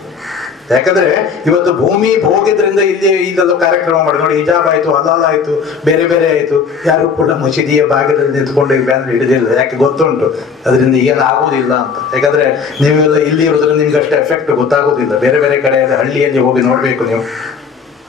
ಯಾಕಂದ್ರೆ ಇವತ್ತು ಭೂಮಿ ಹೋಗಿದ್ರಿಂದ ಇಲ್ಲೆಲ್ಲ ಕಾರ್ಯಕ್ರಮ ಮಾಡಿ ನೋಡಿ, ಹಿಜಾಬ್ ಆಯ್ತು, ಹಲಾಲ್ ಆಯ್ತು, ಬೇರೆ ಬೇರೆ ಆಯ್ತು, ಯಾರು ಕೂಡ ಮಸೀದಿಯ ಭಾಗದಲ್ಲಿ ನಿಂತ್ಕೊಂಡು ಬ್ಯಾನರ್ ಹಿಡಿದಿಲ್ಲ. ಯಾಕೆ ಗೊತ್ತುಂಟು ಅದರಿಂದ ಏನು ಆಗೋದಿಲ್ಲ ಅಂತ. ಯಾಕಂದ್ರೆ ನೀವೆಲ್ಲ ಇಲ್ಲಿ ಇರೋದ್ರಿಂದ ನಿಮ್ಗೆ ಅಷ್ಟೇ ಎಫೆಕ್ಟ್ ಗೊತ್ತಾಗೋದಿಲ್ಲ. ಬೇರೆ ಬೇರೆ ಕಡೆ ಹಳ್ಳಿಯಲ್ಲಿ ಹೋಗಿ ನೋಡ್ಬೇಕು ನೀವು.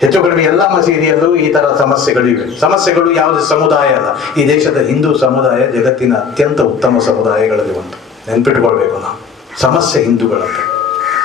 ಹೆಚ್ಚು ಕಡಿಮೆ ಎಲ್ಲ ಮಸೀದಿಯಲ್ಲೂ ಈ ತರ ಸಮಸ್ಯೆಗಳಿವೆ. ಸಮಸ್ಯೆಗಳು ಯಾವುದೇ ಸಮುದಾಯ ಅಲ್ಲ, ಈ ದೇಶದ ಹಿಂದೂ ಸಮುದಾಯ ಜಗತ್ತಿನ ಅತ್ಯಂತ ಉತ್ತಮ ಸಮುದಾಯಗಳಲ್ಲಿ ಒಂದು. ನೆನ್ಪಿಟ್ಕೊಳ್ಬೇಕು ನಾವು. ಸಮಸ್ಯೆ ಹಿಂದೂಗಳಂತ.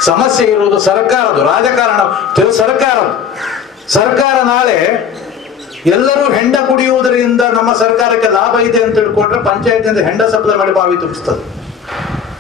ಸಮಸ್ಯೆ ಇರುವುದು ಸರ್ಕಾರದ್ದು, ರಾಜಕಾರಣ ಸರ್ಕಾರ ನಾಳೆ ಎಲ್ಲರೂ ಹೆಂಡ ಕುಡಿಯುವುದರಿಂದ ನಮ್ಮ ಸರ್ಕಾರಕ್ಕೆ ಲಾಭ ಇದೆ ಅಂತ ತಿಳ್ಕೊಂಡ್ರೆ ಪಂಚಾಯತಿಯಿಂದ ಹೆಂಡ ಸಪ್ಲೈ ಮಾಡಿ ಬಾವಿ ತುಂಬಿಸ್ತದೆ.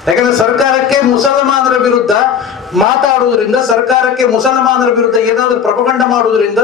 ಯಾಕಂದ್ರೆ ಸರ್ಕಾರಕ್ಕೆ ಮುಸಲ್ಮಾನರ ವಿರುದ್ಧ ಮಾತಾಡುವುದರಿಂದ, ಸರ್ಕಾರಕ್ಕೆ ಮುಸಲ್ಮಾನರ ವಿರುದ್ಧ ಏನಾದ್ರೂ ಪ್ರಪಗಂಡ ಮಾಡುವುದರಿಂದ,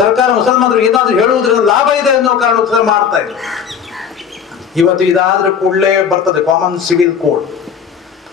ಸರ್ಕಾರ ಮುಸಲ್ಮಾನರು ಏನಾದ್ರೂ ಹೇಳುವುದರಿಂದ ಲಾಭ ಇದೆ ಅನ್ನೋ ಕಾರಣಕ್ಕೋಸ್ಕರ ಮಾಡ್ತಾ ಇದೆ. ಇವತ್ತು ಇದಾದ್ರೂ ಕೂಡಲೇ ಬರ್ತದೆ ಕಾಮನ್ ಸಿವಿಲ್ ಕೋಡ್,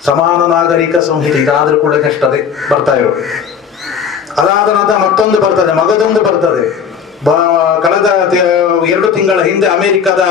ಸಮಾನ ನಾಗರಿಕ ಸಂಹಿತೆ. ಇದಾದ್ರೂ ಕೂಡ ನೆಕ್ಸ್ಟ್ ಅದೇ ಬರ್ತಾ ಇರೋದು. ಅದಾದ ನಂತರ ಮತ್ತೊಂದು ಬರ್ತದೆ, ಮಗದೊಂದು ಬರ್ತದೆ. ಕಳೆದ 2 ತಿಂಗಳ ಹಿಂದೆ ಅಮೆರಿಕದ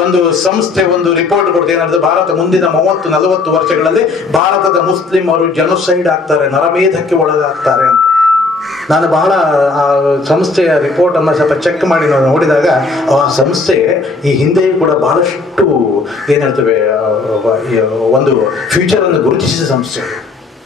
ಒಂದು ಸಂಸ್ಥೆ ಒಂದು ರಿಪೋರ್ಟ್ ಕೊಡ್ತೇನೆ, ಏನಾದ್ರು ಭಾರತ ಮುಂದಿನ 30-40 ವರ್ಷಗಳಲ್ಲಿ ಭಾರತದ ಮುಸ್ಲಿಮರು ಜನಸೈಡ್ ಆಗ್ತಾರೆ, ನರಮೇಧಕ್ಕೆ ಒಳಗಾಗ್ತಾರೆ ಅಂತ. ನಾನು ಬಹಳ ಆ ಸಂಸ್ಥೆಯ ರಿಪೋರ್ಟ್ ಅನ್ನ ಸ್ವಲ್ಪ ಚೆಕ್ ಮಾಡಿ ನೋಡಿದಾಗ ಆ ಸಂಸ್ಥೆ ಈ ಹಿಂದೆಯೂ ಕೂಡ ಬಹಳಷ್ಟು ಏನ್ ಹೇಳ್ತೇವೆ ಒಂದು ಫ್ಯೂಚರ್ ಅನ್ನು ಗುರುತಿಸಿದ ಸಂಸ್ಥೆ.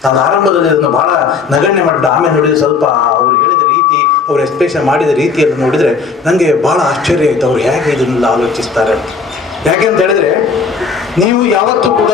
ನಾನು ಆರಂಭದಲ್ಲಿ ಅದನ್ನು ಬಹಳ ನಗಣ್ಯ ಮಾಡಿದ್ದು, ಆಮೇಲೆ ನೋಡಿದ್ರೆ ಸ್ವಲ್ಪ ಅವರು ಹೇಳಿದ ರೀತಿ, ಅವರು ಎಕ್ಸ್ಪ್ರೆಷನ್ ಮಾಡಿದ ರೀತಿಯನ್ನು ನೋಡಿದ್ರೆ ನನಗೆ ಬಹಳ ಆಶ್ಚರ್ಯ ಆಯ್ತು, ಅವ್ರು ಹೇಗೆ ಇದನ್ನೆಲ್ಲ ಆಲೋಚಿಸ್ತಾರೆ ಅಂತ. ಯಾಕೆ ಅಂತ ಹೇಳಿದ್ರೆ, ನೀವು ಯಾವತ್ತೂ ಕೂಡ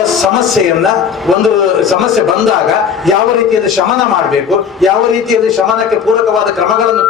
ಒಂದು ಸಮಸ್ಯೆ ಬಂದಾಗ ಯಾವ ರೀತಿಯಲ್ಲಿ ಶಮನ ಮಾಡಬೇಕು, ಯಾವ ರೀತಿಯಲ್ಲಿ ಶಮನಕ್ಕೆ ಪೂರಕವಾದ ಕ್ರಮಗಳನ್ನು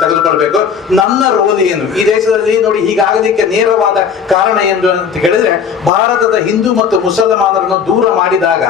ತೆಗೆದುಕೊಳ್ಬೇಕು, ನನ್ನ ರೋಲ್ ಏನು ಈ ದೇಶದಲ್ಲಿ ನೋಡಿ ಹೀಗಾಗಲಿಕ್ಕೆ ನೇರವಾದ ಕಾರಣ ಏನು ಅಂತ ಹೇಳಿದ್ರೆ, ಭಾರತದ ಹಿಂದೂ ಮತ್ತು ಮುಸಲ್ಮಾನರನ್ನು ದೂರ ಮಾಡಿದಾಗ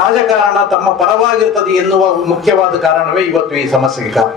ರಾಜಕಾರಣ ತಮ್ಮ ಪರವಾಗಿರ್ತದೆ ಎನ್ನುವ ಮುಖ್ಯವಾದ ಕಾರಣವೇ ಇವತ್ತು ಈ ಸಮಸ್ಯೆಗೆ ಕಾರಣ.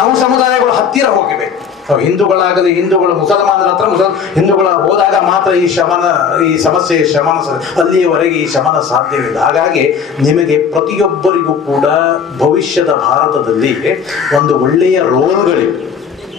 ನಾವು ಸಮುದಾಯಗಳು ಹತ್ತಿರ ಹೋಗಿವೆ. ಹಿಂದೂಗಳಾಗಲಿ, ಹಿಂದೂಗಳು ಮುಸಲ್ಮಾನರ ಹತ್ರ ಹಿಂದೂಗಳ ಹೋದಾಗ ಮಾತ್ರ ಈ ಸಮಸ್ಯೆ ಶಮನ, ಅಲ್ಲಿಯವರೆಗೆ ಈ ಶಮನ ಸಾಧ್ಯವಿಲ್ಲ. ಹಾಗಾಗಿ ನಿಮಗೆ ಪ್ರತಿಯೊಬ್ಬರಿಗೂ ಕೂಡ ಭವಿಷ್ಯದ ಭಾರತದಲ್ಲಿ ಒಂದು ಒಳ್ಳೆಯ ರೋಲ್ಗಳಿವೆ.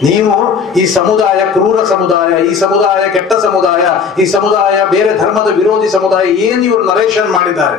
ನೀವು ಈ ಸಮುದಾಯ ಕ್ರೂರ ಸಮುದಾಯ, ಈ ಸಮುದಾಯ ಕೆಟ್ಟ ಸಮುದಾಯ, ಈ ಸಮುದಾಯ ಬೇರೆ ಧರ್ಮದ ವಿರೋಧಿ ಸಮುದಾಯ, ಏನು ಇವರು ನರೇಷನ್ ಮಾಡಿದ್ದಾರೆ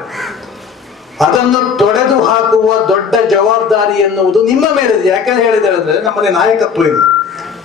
ಅದನ್ನು ತೊಡೆದು ಹಾಕುವ ದೊಡ್ಡ ಜವಾಬ್ದಾರಿ ಎನ್ನುವುದು ನಿಮ್ಮ ಮೇಲಿದೆ. ಯಾಕಂತ ಹೇಳಿದರೆ ಅಂದ್ರೆ ನಮ್ಮಲ್ಲಿ ನಾಯಕತ್ವ ಇಲ್ಲ.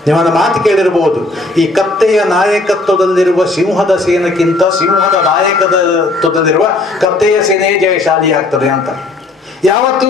ನೀವನ್ನ ಮಾತು ಕೇಳಿರಬಹುದು, ಈ ಕತ್ತೆಯ ನಾಯಕತ್ವದಲ್ಲಿರುವ ಸಿಂಹದ ಸೇನಕ್ಕಿಂತ ಸಿಂಹದ ನಾಯಕತ್ವದಲ್ಲಿರುವ ಕತ್ತೆಯ ಸೇನೆ ಜಯಶಾಲಿ ಆಗ್ತದೆ ಅಂತ. ಯಾವತ್ತು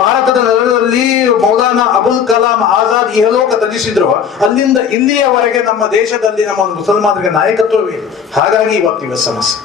ಭಾರತದ ನೆಲದಲ್ಲಿ ಮೌಲಾನಾ ಅಬುಲ್ ಕಲಾಂ ಆಜಾದ್ ಇಹಲೋಕ ತ್ಯಜಿಸಿದ್ರು, ಅಲ್ಲಿಂದ ಇಲ್ಲಿಯವರೆಗೆ ನಮ್ಮ ದೇಶದಲ್ಲಿ ನಮ್ಮ ಮುಸಲ್ಮಾನರಿಗೆ ನಾಯಕತ್ವವೇ. ಹಾಗಾಗಿ ಇವತ್ತಿವ ಸಮಸ್ಯೆ.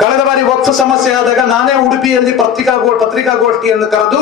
ಕಳೆದ ಬಾರಿ ವಕ್ಫ್ ಸಮಸ್ಯೆ ಆದಾಗ ನಾನೇ ಉಡುಪಿಯಲ್ಲಿ ಪತ್ರಿಕಾಗೋಷ್ಠಿಯನ್ನು ಕರೆದು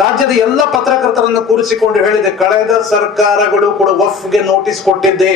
ರಾಜ್ಯದ ಎಲ್ಲ ಪತ್ರಕರ್ತರನ್ನು ಕೂರಿಸಿಕೊಂಡು ಹೇಳಿದೆ, ಕಳೆದ ಸರ್ಕಾರಗಳು ಕೂಡ ವಕ್ಫ್ಗೆ ನೋಟಿಸ್ ಕೊಟ್ಟಿದ್ದೆ.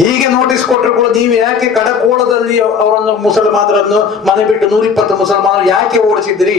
ಹೀಗೆ ನೋಟಿಸ್ ಕೊಟ್ಟರು ಕೂಡ ನೀವು ಯಾಕೆ ಕಡಕೋಳದಲ್ಲಿ ಅವರನ್ನು ಮುಸಲ್ಮಾನರನ್ನು ಮನೆ ಬಿಟ್ಟು 120 ಮುಸಲ್ಮಾನರು ಯಾಕೆ ಓಡಿಸಿದ್ರಿ?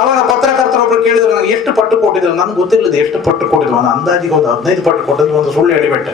ಆವಾಗ ಪತ್ರಕರ್ತರೊಬ್ರು ಕೇಳಿದ್ರು, ನನಗೆ ಎಷ್ಟು ಪಟ್ಟು ಕೊಟ್ಟಿದ್ರು? ನನ್ಗೆ ಗೊತ್ತಿಲ್ಲದೆ ಎಷ್ಟು ಪಟ್ಟು ಕೊಟ್ಟಿದ್ರು. ನಾನು ಅಂದಾಜಿಗೆ ಒಂದು 15 ಪಟ್ಟು ಕೊಟ್ಟದ್ದು, ಒಂದು ಸುಳ್ಳು ಹೇಳಿಬಿಟ್ಟೆ.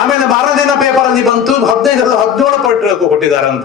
ಆಮೇಲೆ ಮಾರದಿನ ಪೇಪರ್ ಅಲ್ಲಿ ಬಂತು 17 ಪಟ್ಟು ಕೊಟ್ಟಿದ್ದಾರೆ ಅಂತ.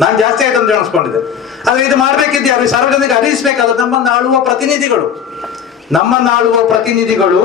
ನಾನು ಜಾಸ್ತಿ ಆಯ್ತು ಅಂತ ಅನಿಸ್ಕೊಂಡಿದ್ದೆ. ಆದ್ರೆ ಇದು ಮಾಡ್ಬೇಕಿದ್ದೆ ಯಾರು? ಸಾರ್ವಜನಿಕ ಅರಿಯಿಸ್ಬೇಕಾದ್ರೆ ನಮ್ಮನ್ನು ಆಳುವ ಪ್ರತಿನಿಧಿಗಳು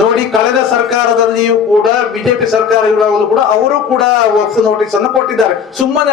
ನೋಡಿ, ಕಳೆದ ಸರ್ಕಾರದಲ್ಲಿಯೂ ಕೂಡ ಬಿಜೆಪಿ ಸರ್ಕಾರ ಇರುವಾಗಲೂ ಕೂಡ ಅವರು ಕೂಡ ವಕ್ಫ್ ನೋಟಿಸ್ ಅನ್ನು ಕೊಟ್ಟಿದ್ದಾರೆ. ಸುಮ್ಮನೆ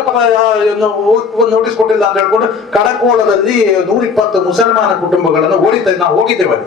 ನೋಟಿಸ್ ಕೊಟ್ಟಿಲ್ಲ ಅಂತ ಹೇಳ್ಕೊಂಡು ಕಡಕೋಳದಲ್ಲಿ 120 ಮುಸಲ್ಮಾನ ಕುಟುಂಬಗಳನ್ನು ನಾವು ಹೋಗಿದ್ದೇವೆ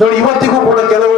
ನೋಡಿ. ಇವತ್ತಿಗೂ ಕೂಡ ಕೆಲವು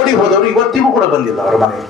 ಓಡಿ ಹೋದವರು ಇವತ್ತಿಗೂ ಕೂಡ ಬಂದಿಲ್ಲ ಅವರ ಮನೆಗೆ.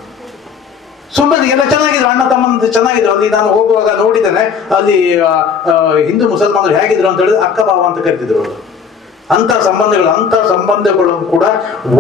ಸುಮ್ಮನೆ ಎಲ್ಲ ಚೆನ್ನಾಗಿದ್ರು, ಅಣ್ಣ ತಮ್ಮ ಚೆನ್ನಾಗಿದ್ರು. ಅಲ್ಲಿ ನಾನು ಹೋಗುವಾಗ ನೋಡಿದ್ದೇನೆ, ಅಲ್ಲಿ ಹಿಂದೂ ಮುಸಲ್ಮಾನರು ಹೇಗಿದ್ರು ಅಂತ ಹೇಳಿದ್ರೆ ಅಕ್ಕ ಬಾವ ಅಂತ ಕರಿತಿದ್ರು ಅವರು. ಅಂತ ಸಂಬಂಧಗಳನ್ನು ಕೂಡ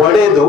ಒಡೆದು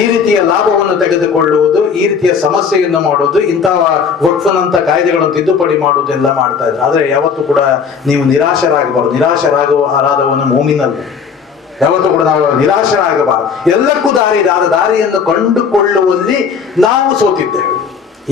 ಈ ರೀತಿಯ ಲಾಭವನ್ನು ತೆಗೆದುಕೊಳ್ಳುವುದು, ಈ ರೀತಿಯ ಸಮಸ್ಯೆಯನ್ನು ಮಾಡುವುದು, ಇಂತಹ ವಕ್ಫ್ನಂತ ಕಾಯ್ದೆಗಳನ್ನು ತಿದ್ದುಪಡಿ ಮಾಡುವುದೆಲ್ಲ ಮಾಡ್ತಾ ಇದ್ರು. ಆದ್ರೆ ಯಾವತ್ತೂ ಕೂಡ ನೀವು ನಿರಾಶರಾಗಬಾರದು. ನಿರಾಶರಾದವನು ಮೋಮಿನಲ್ಲ. ಯಾವತ್ತೂ ಕೂಡ ನಾವು ನಿರಾಶರಾಗಬಾರದು. ಎಲ್ಲಕ್ಕೂ ದಾರಿ ಇದೆ. ಆದ ದಾರಿಯನ್ನು ಕಂಡುಕೊಳ್ಳುವಲ್ಲಿ ನಾವು ಸೋತಿದ್ದೇವೆ.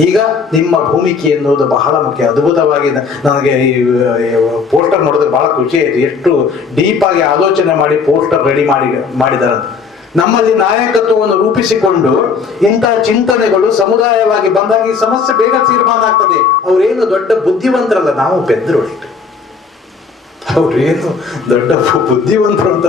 ಈಗ ನಿಮ್ಮ ಭೂಮಿಕೆ ಎನ್ನುವುದು ಬಹಳ ಮುಖ್ಯ. ಅದ್ಭುತವಾಗಿ ನನಗೆ ಈ ಪೋಸ್ಟರ್ ನೋಡಿದ್ರೆ ಬಹಳ ಖುಷಿ ಆಯಿತು. ಎಷ್ಟು ಡೀಪ್ ಆಗಿ ಆಲೋಚನೆ ಮಾಡಿ ಪೋಸ್ಟರ್ ರೆಡಿ ಮಾಡಿದ್ದಾರೆ. ನಮ್ಮಲ್ಲಿ ನಾಯಕತ್ವವನ್ನು ರೂಪಿಸಿಕೊಂಡು ಇಂತಹ ಚಿಂತನೆಗಳು ಸಮುದಾಯವಾಗಿ ಬಂದಾಗ ಈ ಸಮಸ್ಯೆ ಬೇಗ ತೀರ್ಮಾನ ಆಗ್ತದೆ. ಅವರೇನು ದೊಡ್ಡ ಬುದ್ಧಿವಂತರಲ್ಲ, ನಾವು ಬೆದ್ರೊಳಿಟ್ಟು. ಅವ್ರೇನು ದೊಡ್ಡ ಬುದ್ಧಿವಂತರು ಅಂತ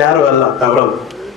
ಯಾರು ಅಲ್ಲ ಅವರಲ್ಲ.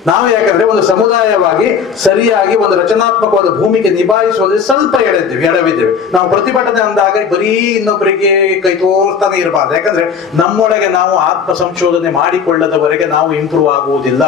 ನಾವು ಯಾಕಂದ್ರೆ ಒಂದು ಸಮುದಾಯವಾಗಿ ಸರಿಯಾಗಿ ಒಂದು ರಚನಾತ್ಮಕವಾದ ಭೂಮಿಗೆ ನಿಭಾಯಿಸುವಲ್ಲಿ ಸ್ವಲ್ಪ ಎಡವಿದ್ದೇವೆ. ನಾವು ಪ್ರತಿಭಟನೆ ಅಂದಾಗ ಬರೀ ಇನ್ನೊಬ್ಬರಿಗೆ ಕೈ ತೋರ್ತಾನೆ ಇರಬಾರ್ದು. ಯಾಕಂದ್ರೆ ನಮ್ಮೊಳಗೆ ನಾವು ಆತ್ಮ ಸಂಶೋಧನೆ ಮಾಡಿಕೊಳ್ಳದವರೆಗೆ ನಾವು ಇಂಪ್ರೂವ್ ಆಗುವುದಿಲ್ಲ.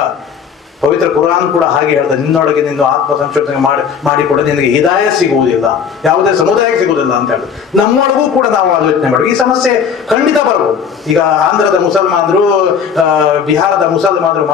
ಪವಿತ್ರ ಕುರಾನ್ ಕೂಡ ಹಾಗೆ ಹೇಳ್ತಾರೆ, ನಿನ್ನೊಳಗೆ ನಿನ್ನ ಆತ್ಮ ಸಂಶೋಧನೆ ಮಾಡಿಕೊಡ ನಿನಗೆ ಹಿದಾಯ ಸಿಗುವುದಿಲ್ಲ, ಯಾವುದೇ ಸಮುದಾಯಕ್ಕೆ ಸಿಗುವುದಿಲ್ಲ ಅಂತ ಹೇಳಿ ನಮ್ಮೊಳಗೂ ಕೂಡ ನಾವು ಆಲೋಚನೆ ಮಾಡಿ. ಈ ಸಮಸ್ಯೆ ಖಂಡಿತ ಬರ್ಬೋದು. ಈಗ ಆಂಧ್ರದ ಮುಸಲ್ಮಾನರು, ಬಿಹಾರದ ಮುಸಲ್ಮಾನರು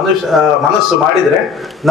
ಮನಸ್ಸು ಮಾಡಿದ್ರೆ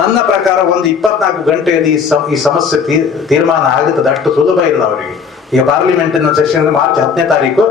ನನ್ನ ಪ್ರಕಾರ ಒಂದು 24 ಗಂಟೆಯಲ್ಲಿ ಈ ಸಮಸ್ಯೆ ತೀರ್ಮಾನ ಆಗುತ್ತದೆ. ಅಷ್ಟು ಸುಲಭ ಇಲ್ಲ ಅವರಿಗೆ. ಈಗ ಪಾರ್ಲಿಮೆಂಟಿನ ಸೆಷನ್ ಮಾರ್ಚ್ 10ನೇ ತಾರೀಕು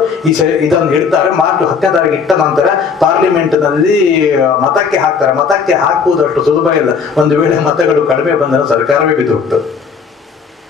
ಇದನ್ನು ಇಡ್ತಾರೆ. ಮಾರ್ಚ್ 10ನೇ ತಾರೀಕು ಇಟ್ಟ ನಂತರ ಪಾರ್ಲಿಮೆಂಟ್ ನಲ್ಲಿ ಮತಕ್ಕೆ ಹಾಕ್ತಾರೆ. ಮತಕ್ಕೆ ಹಾಕುವುದಷ್ಟು ಸುಲಭ ಇಲ್ಲ. ಒಂದು ವೇಳೆ ಮತಗಳು ಕಡಿಮೆ ಬಂದರೆ ಸರ್ಕಾರವೇ ಬಿದ್ದು ಹೋಗ್ತದೆ.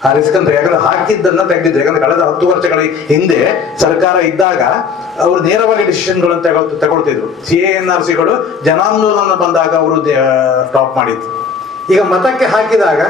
ಆ ರಿಸ್ಕ್ ಅಂತ, ಯಾಕಂದ್ರೆ ಹಾಕಿದ್ದನ್ನ ತೆಗೆದಿದ್ದು. ಯಾಕಂದ್ರೆ ಕಳೆದ 10 ವರ್ಷಗಳ ಹಿಂದೆ ಸರ್ಕಾರ ಇದ್ದಾಗ ಅವರು ನೇರವಾಗಿ ಡಿಸಿಷನ್ಗಳನ್ನು ತಗೊಳ್ತಿದ್ರು. CANRCಗಳು ಜನಾಂದೋಲನ ಬಂದಾಗ ಅವರು ಸ್ಟಾಪ್ ಮಾಡಿದ್ರು. ಈಗ ಮತಕ್ಕೆ ಹಾಕಿದಾಗ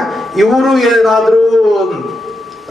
ಇವರು ಏನಾದ್ರೂ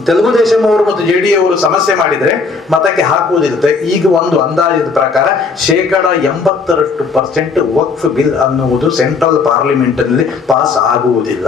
ತೆಲುಗು ದೇಶಂ ಅವರು ಮತ್ತು JDU ಅವರು ಸಮಸ್ಯೆ ಮಾಡಿದ್ರೆ ಮತಕ್ಕೆ ಹಾಕುವುದಿರುತ್ತೆ. ಈಗ ಒಂದು ಅಂದಾಜಿನ ಪ್ರಕಾರ 80% ವಕ್ಫ್ ಬಿಲ್ ಅನ್ನುವುದು ಸೆಂಟ್ರಲ್ ಪಾರ್ಲಿಮೆಂಟ್ ನಲ್ಲಿ ಪಾಸ್ ಆಗುವುದಿಲ್ಲ.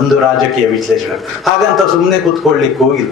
ಒಂದು ರಾಜಕೀಯ ವಿಶ್ಲೇಷಣೆ. ಹಾಗಂತ ಸುಮ್ಮನೆ ಕೂತ್ಕೊಳ್ಳಿಕ್ಕೂ ಇಲ್ಲ.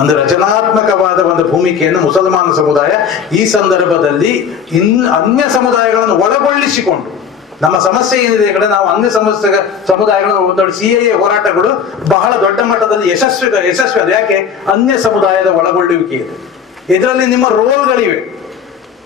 ಒಂದು ರಚನಾತ್ಮಕವಾದ ಒಂದು ಭೂಮಿಕೆಯನ್ನು ಮುಸಲ್ಮಾನ ಸಮುದಾಯ ಈ ಸಂದರ್ಭದಲ್ಲಿ ಅನ್ಯ ಸಮುದಾಯಗಳನ್ನು ಒಳಗೊಳಿಸಿಕೊಂಡು, ನಮ್ಮ ಸಮಸ್ಯೆ ಏನಿದೆ ಈ ಕಡೆ ನಾವು ಅನ್ಯ ಸಮುದಾಯಗಳನ್ನು ಒಂದೊಂದು CAA ಹೋರಾಟಗಳು ಬಹಳ ದೊಡ್ಡ ಮಟ್ಟದಲ್ಲಿ ಯಶಸ್ವಿ ಅದು. ಯಾಕೆ? ಅನ್ಯ ಸಮುದಾಯದ ಒಳಗೊಳ್ಳುವಿಕೆ ಇದೆ. ಇದರಲ್ಲಿ ನಿಮ್ಮ ರೋಲ್ಗಳಿವೆ.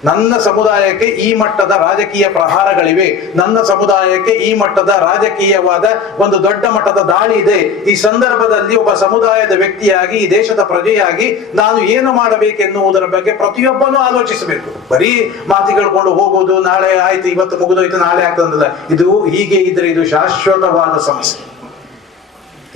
ನನ್ನ ಸಮುದಾಯಕ್ಕೆ ಈ ಮಟ್ಟದ ರಾಜಕೀಯ ಪ್ರಹಾರಗಳಿವೆ, ನನ್ನ ಸಮುದಾಯಕ್ಕೆ ಈ ಮಟ್ಟದ ರಾಜಕೀಯವಾದ ಒಂದು ದೊಡ್ಡ ಮಟ್ಟದ ದಾಳಿ ಇದೆ. ಈ ಸಂದರ್ಭದಲ್ಲಿ ಒಬ್ಬ ಸಮುದಾಯದ ವ್ಯಕ್ತಿಯಾಗಿ, ಈ ದೇಶದ ಪ್ರಜೆಯಾಗಿ ನಾನು ಏನು ಮಾಡಬೇಕೆನ್ನುವುದರ ಬಗ್ಗೆ ಪ್ರತಿಯೊಬ್ಬನೂ ಆಲೋಚಿಸಬೇಕು. ಬರೀ ಮಾತಿಗೆಳ್ಕೊಂಡು ಹೋಗೋದು, ನಾಳೆ ಆಯ್ತು, ಇವತ್ತು ಮುಗಿದೋಯ್ತು, ನಾಳೆ ಆಗ್ತದಲ್ಲ, ಇದು ಹೀಗೆ ಇದ್ರೆ ಇದು ಶಾಶ್ವತವಾದ ಸಮಸ್ಯೆ.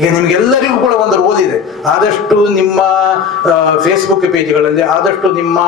ಈಗ ನಿಮ್ಗೆಲ್ಲರಿಗೂ ಕೂಡ ಒಂದು ರೋಲ್ ಇದೆ. ಆದಷ್ಟು ನಿಮ್ಮ ಫೇಸ್ಬುಕ್ ಪೇಜ್ಗಳಲ್ಲಿ, ಆದಷ್ಟು ನಿಮ್ಮ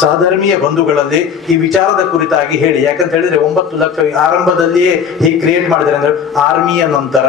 ಸಹಧರ್ಮೀಯ ಬಂಧುಗಳಲ್ಲಿ ಈ ವಿಚಾರದ ಕುರಿತಾಗಿ ಹೇಳಿ. ಯಾಕಂತ ಹೇಳಿದ್ರೆ 9 ಲಕ್ಷ ಆರಂಭದಲ್ಲಿಯೇ ಹೀಗೆ ಕ್ರಿಯೇಟ್ ಮಾಡಿದ್ದಾರೆ. ಅಂದ್ರೆ ಆರ್ಮಿಯ ನಂತರ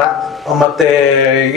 ಮತ್ತೆ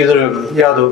ಇದ್ರ ಯಾವುದು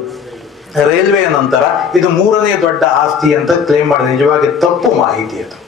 ರೈಲ್ವೆಯ ನಂತರ ಇದು 3ನೇ ದೊಡ್ಡ ಆಸ್ತಿ ಅಂತ ಕ್ಲೇಮ್ ಮಾಡಿದೆ. ನಿಜವಾಗಿ ತಪ್ಪು ಮಾಹಿತಿ ಅದು.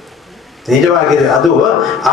ನಿಜವಾಗಿದೆ. ಅದು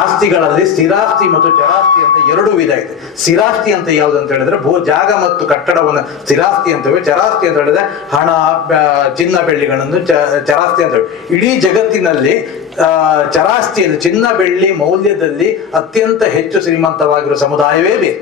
ಆಸ್ತಿಗಳಲ್ಲಿ ಸ್ಥಿರಾಸ್ತಿ ಮತ್ತು ಚರಾಸ್ತಿ ಅಂತ ಎರಡು ವಿಧ ಇದೆ. ಸ್ಥಿರಾಸ್ತಿ ಅಂತ ಯಾವುದು ಅಂತ ಹೇಳಿದ್ರೆ ಜಾಗ ಮತ್ತು ಕಟ್ಟಡವನ್ನು ಸ್ಥಿರಾಸ್ತಿ ಅಂತೇವೆ. ಚರಾಸ್ತಿ ಅಂತ ಹೇಳಿದ್ರೆ ಹಣ, ಚಿನ್ನ, ಬೆಳ್ಳಿಗಳನ್ನು ಚರಾಸ್ತಿ ಅಂತ ಹೇಳಿ. ಇಡೀ ಜಗತ್ತಿನಲ್ಲಿ ಚರಾಸ್ತಿಯಲ್ಲಿ ಚಿನ್ನ ಬೆಳ್ಳಿ ಮೌಲ್ಯದಲ್ಲಿ ಅತ್ಯಂತ ಹೆಚ್ಚು ಶ್ರೀಮಂತವಾಗಿರುವ ಸಮುದಾಯವೇ ಬೇರೆ.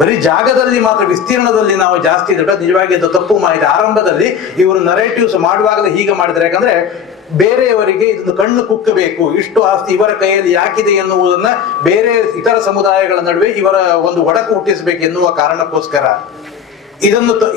ಬರೀ ಜಾಗದಲ್ಲಿ ಮಾತ್ರ, ವಿಸ್ತೀರ್ಣದಲ್ಲಿ ನಾವು ಜಾಸ್ತಿ ಇದ್ರೆ ನಿಜವಾಗಿ ಅದು ತಪ್ಪು ಮಾಹಿತಿ. ಆರಂಭದಲ್ಲಿ ಇವರು ನರೇಟಿವ್ಸ್ ಮಾಡುವಾಗಲೇ ಹೀಗೆ ಮಾಡಿದ್ದಾರೆ. ಯಾಕಂದ್ರೆ ಬೇರೆಯವರಿಗೆ ಇದನ್ನು ಕಣ್ಣು ಕುಕ್ಕಬೇಕು, ಇಷ್ಟು ಆಸ್ತಿ ಇವರ ಕೈಯಲ್ಲಿ ಯಾಕಿದೆ ಎನ್ನುವುದನ್ನ ಬೇರೆ ಇತರ ಸಮುದಾಯಗಳ ನಡುವೆ ಇವರ ಒಂದು ಒಡಕು ಹುಟ್ಟಿಸಬೇಕು ಎನ್ನುವ ಕಾರಣಕ್ಕೋಸ್ಕರ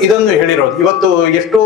ಇದನ್ನು ಹೇಳಿರೋದು. ಇವತ್ತು ಎಷ್ಟೋ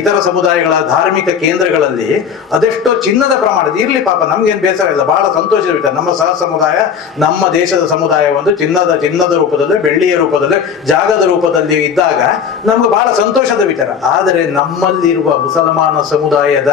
ಇತರ ಸಮುದಾಯಗಳ ಧಾರ್ಮಿಕ ಕೇಂದ್ರಗಳಲ್ಲಿ ಅದೆಷ್ಟೋ ಚಿನ್ನದ ಪ್ರಮಾಣದ ಇರ್ಲಿ, ಪಾಪ ನಮ್ಗೇನು ಬೇಸರ ಇಲ್ಲ, ಬಹಳ ಸಂತೋಷದ ವಿಚಾರ. ನಮ್ಮ ಸಹ ಸಮುದಾಯ, ನಮ್ಮ ದೇಶದ ಸಮುದಾಯ ಒಂದು ಚಿನ್ನದ ರೂಪದಲ್ಲಿ, ಬೆಳ್ಳಿಯ ರೂಪದಲ್ಲಿ, ಜಾಗದ ರೂಪದಲ್ಲಿ ಇದ್ದಾಗ ನಮ್ಗೆ ಬಹಳ ಸಂತೋಷದ ವಿಚಾರ. ಆದರೆ ನಮ್ಮಲ್ಲಿರುವ ಮುಸಲ್ಮಾನ ಸಮುದಾಯದ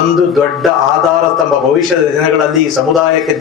ಒಂದು ದೊಡ್ಡ ಆಧಾರ ಸ್ತಂಭ, ಭವಿಷ್ಯದ ದಿನಗಳಲ್ಲಿ ಈ ಸಮುದಾಯಕ್ಕೆ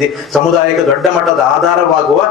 ದೊಡ್ಡ ಮಟ್ಟದ ಆಧಾರವಾಗುವ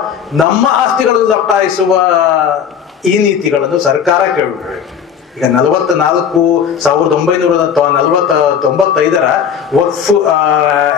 ನಮ್ಮ ಆಸ್ತಿಗಳನ್ನು ಲಪ್ಟಾಯಿಸುವ ಈ ನೀತಿಗಳನ್ನು ಸರ್ಕಾರ ಕೇಳಬೇಕು. ಈಗ 1995 ವಕ್ಫ್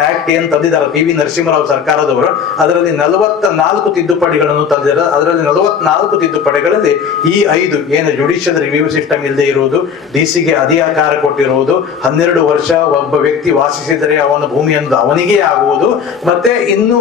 ಆಕ್ಟ್ ಏನ್ ತಂದಿದ್ದಾರೆ PV ನರಸಿಂಹರಾವ್ ಸರ್ಕಾರದವರು, ಅದರಲ್ಲಿ 44 ತಿದ್ದುಪಡಿಗಳನ್ನು ತಂದಿದ್ದಾರೆ. ಅದರಲ್ಲಿ 44 ತಿದ್ದುಪಡಿಗಳಲ್ಲಿ ಈ 5 ಏನು ಜುಡಿಷಿಯಲ್ ರಿವ್ಯೂ ಸಿಸ್ಟಮ್ ಇಲ್ಲದೆ ಇರುವುದು, DC-ಗೆ ಅಧಿಕಾರ ಕೊಟ್ಟಿರುವುದು, 12 ವರ್ಷ ಒಬ್ಬ ವ್ಯಕ್ತಿ ವಾಸಿಸಿದರೆ ಅವನ ಭೂಮಿಯನ್ನು ಅವನಿಗೆ ಆಗುವುದು, ಮತ್ತೆ ಇನ್ನು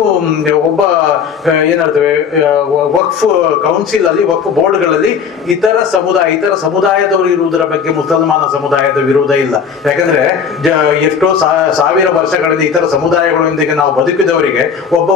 ಒಬ್ಬ ಏನಾಗ್ತವೆ ವಕ್ಫ್ ಕೌನ್ಸಿಲ್ ಅಲ್ಲಿ, ವಕ್ಫ್ ಬೋರ್ಡ್ಗಳಲ್ಲಿ ಇತರ ಸಮುದಾಯದವರು ಇರುವುದರ ಬಗ್ಗೆ ಮುಸಲ್ಮಾನ ಸಮುದಾಯದ ವಿರೋಧ ಇಲ್ಲ. ಯಾಕಂದ್ರೆ ಎಷ್ಟೋ ಸಾವಿರ ವರ್ಷಗಳಲ್ಲಿ ಇತರ ಸಮುದಾಯಗಳೊಂದಿಗೆ ನಾವು ಬದುಕಿದವರಿಗೆ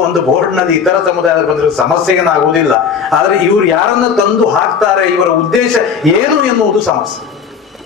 ಒಂದು ಬೋರ್ಡ್ ನಲ್ಲಿ ಇತರ ಸಮುದಾಯದ ಬಂದ್ರೆ ಸಮಸ್ಯೆ ಏನಾಗುವುದಿಲ್ಲ. ಆದ್ರೆ ಇವ್ರು ಯಾರನ್ನ ತಂದು ಹಾಕ್ತಾರೆ, ಇವರ ಉದ್ದೇಶ ಏನು ಎನ್ನುವುದು ಸಮಸ್ಯೆ.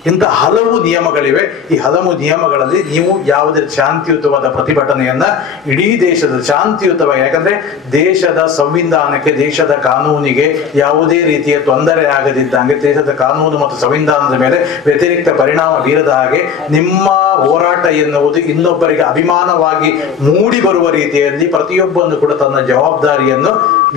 ಇಂಥ ಹಲವು ನಿಯಮಗಳಿವೆ. ಈ ಹಲವು ನಿಯಮಗಳಲ್ಲಿ ನೀವು ಯಾವುದೇ ಶಾಂತಿಯುತವಾದ ಪ್ರತಿಭಟನೆಯನ್ನ ಇಡೀ ದೇಶದ ಶಾಂತಿಯುತವಾಗಿ, ಯಾಕಂದ್ರೆ ದೇಶದ ಸಂವಿಧಾನಕ್ಕೆ, ದೇಶದ ಕಾನೂನಿಗೆ ಯಾವುದೇ ರೀತಿಯ ತೊಂದರೆ ಆಗದಿದ್ದಂಗೆ, ದೇಶದ ಕಾನೂನು ಮತ್ತು ಸಂವಿಧಾನದ ಮೇಲೆ ವ್ಯತಿರಿಕ್ತ ಪರಿಣಾಮ ಬೀರದ ಹಾಗೆ ನಿಮ್ಮ ಹೋರಾಟ ಎನ್ನುವುದು ಇನ್ನೊಬ್ಬರಿಗೆ ಅಭಿಮಾನವಾಗಿ ಮೂಡಿ ಬರುವ ರೀತಿಯಲ್ಲಿ ಪ್ರತಿಯೊಬ್ಬನು ಕೂಡ ತನ್ನ ಜವಾಬ್ದಾರಿಯನ್ನು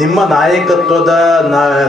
ನಿಮ್ಮ ನಾಯಕತ್ವದ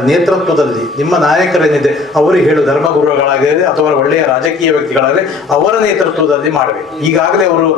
ನೇತೃತ್ವದಲ್ಲಿ, ನಿಮ್ಮ ನಾಯಕರೇನಿದೆ ಅವರಿಗೆ ಹೇಳು, ಧರ್ಮಗುರುಗಳಾಗಲಿ ಅಥವಾ ಒಳ್ಳೆಯ ರಾಜಕೀಯ ವ್ಯಕ್ತಿಗಳಾಗಲಿ ಅವರ ನೇತೃತ್ವದಲ್ಲಿ ಮಾಡಬೇಕು. ಈಗಾಗಲೇ ಅವರು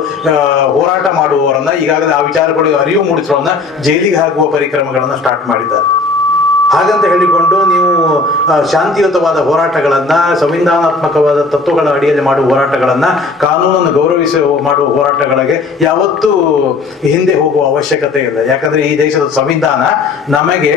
ಹೋರಾಟ ಮಾಡುವವರನ್ನ, ಈಗಾಗಲೇ ಆ ವಿಚಾರಗಳಿಗೆ ಅರಿವು ಮೂಡಿಸುವವರನ್ನ ಜೈಲಿಗೆ ಹಾಕುವ ಪರಿಕ್ರಮಗಳನ್ನ ಸ್ಟಾರ್ಟ್ ಮಾಡಿದ್ದಾರೆ. ಹಾಗಂತ ಹೇಳಿಕೊಂಡು ನೀವು ಶಾಂತಿಯುತವಾದ ಹೋರಾಟಗಳನ್ನ, ಸಂವಿಧಾನಾತ್ಮಕವಾದ ತತ್ವಗಳ ಅಡಿಯಲ್ಲಿ ಮಾಡುವ ಹೋರಾಟಗಳನ್ನ, ಕಾನೂನನ್ನು ಗೌರವಿಸಿ ಮಾಡುವ ಹೋರಾಟಗಳಿಗೆ ಯಾವತ್ತೂ ಹಿಂದೆ ಹೋಗುವ ಅವಶ್ಯಕತೆ ಇಲ್ಲ. ಯಾಕಂದ್ರೆ ಈ ದೇಶದ ಸಂವಿಧಾನ ನಮಗೆ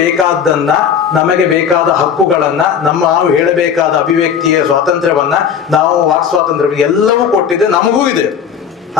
ಬೇಕಾದನ್ನ, ನಮಗೆ ಬೇಕಾದ ಹಕ್ಕುಗಳನ್ನ, ನಾವು ಹೇಳಬೇಕಾದ ಅಭಿವ್ಯಕ್ತಿಯ ಸ್ವಾತಂತ್ರ್ಯವನ್ನ, ನಾವು ವಾಕ್ ಸ್ವಾತಂತ್ರ್ಯ ಎಲ್ಲವೂ ಕೊಟ್ಟಿದೆ, ನಮಗೂ ಇದೆ.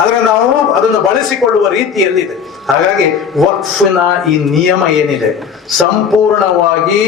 ಆದ್ರೆ ನಾವು ಅದನ್ನು ಬಳಸಿಕೊಳ್ಳುವ ರೀತಿಯಲ್ಲಿದೆ. ಹಾಗಾಗಿ ವಕ್ಫ್ನ ಈ ನಿಯಮ ಏನಿದೆ ಸಂಪೂರ್ಣವಾಗಿ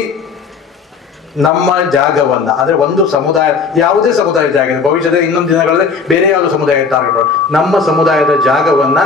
ನಮ್ಮ ಜಾಗವನ್ನ, ಅಂದ್ರೆ ಒಂದು ಸಮುದಾಯ, ಯಾವುದೇ ಸಮುದಾಯ ಜಾಗ ಇದೆ, ಭವಿಷ್ಯದ ಇನ್ನೊಂದು ದಿನಗಳಲ್ಲಿ ಬೇರೆ ಯಾವುದೋ ಸಮುದಾಯ ಟಾರ್ಗೆಟ್, ನಮ್ಮ ಸಮುದಾಯದ ಜಾಗವನ್ನ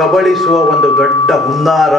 ಕಬಳಿಸುವ ಒಂದು ದೊಡ್ಡ ಹುನ್ನಾರ.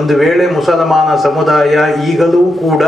ಒಂದು ವೇಳೆ ಮುಸಲ್ಮಾನ ಸಮುದಾಯ ಈಗಲೂ ಕೂಡ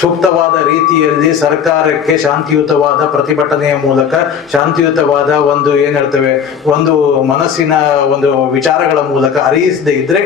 ಸೂಕ್ತವಾದ ರೀತಿಯಲ್ಲಿ ಸರ್ಕಾರಕ್ಕೆ ಶಾಂತಿಯುತವಾದ ಪ್ರತಿಭಟನೆಯ ಮೂಲಕ, ಶಾಂತಿಯುತವಾದ ಒಂದು ಏನ್ ಹೇಳ್ತೇವೆ, ಒಂದು ಮನಸ್ಸಿನ ಒಂದು ವಿಚಾರಗಳ ಮೂಲಕ ಅರಿಯಿಸದೇ ಇದ್ರೆ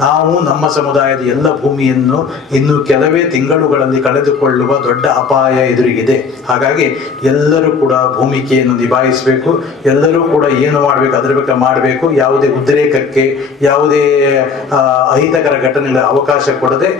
ನಾವು ನಮ್ಮ ಸಮುದಾಯದ ಎಲ್ಲ ಭೂಮಿಯನ್ನು ಇನ್ನು ಕೆಲವೇ ತಿಂಗಳುಗಳಲ್ಲಿ ಕಳೆದುಕೊಳ್ಳುವ ದೊಡ್ಡ ಅಪಾಯ ಎದುರಿಗಿದೆ. ಹಾಗಾಗಿ ಎಲ್ಲರೂ ಕೂಡ ಭೂಮಿಕೆಯನ್ನು ನಿಭಾಯಿಸಬೇಕು. ಎಲ್ಲರೂ ಕೂಡ ಏನು ಮಾಡಬೇಕು ಅದರ ಬಗ್ಗೆ ಮಾಡಬೇಕು. ಯಾವುದೇ ಉದ್ರೇಕಕ್ಕೆ, ಯಾವುದೇ ಅಹಿತಕರ ಘಟನೆಗಳ ಅವಕಾಶ ಕೊಡದೆ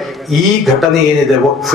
ಈ ಘಟನೆ ಏನಿದೆ, ವಕ್ಫ್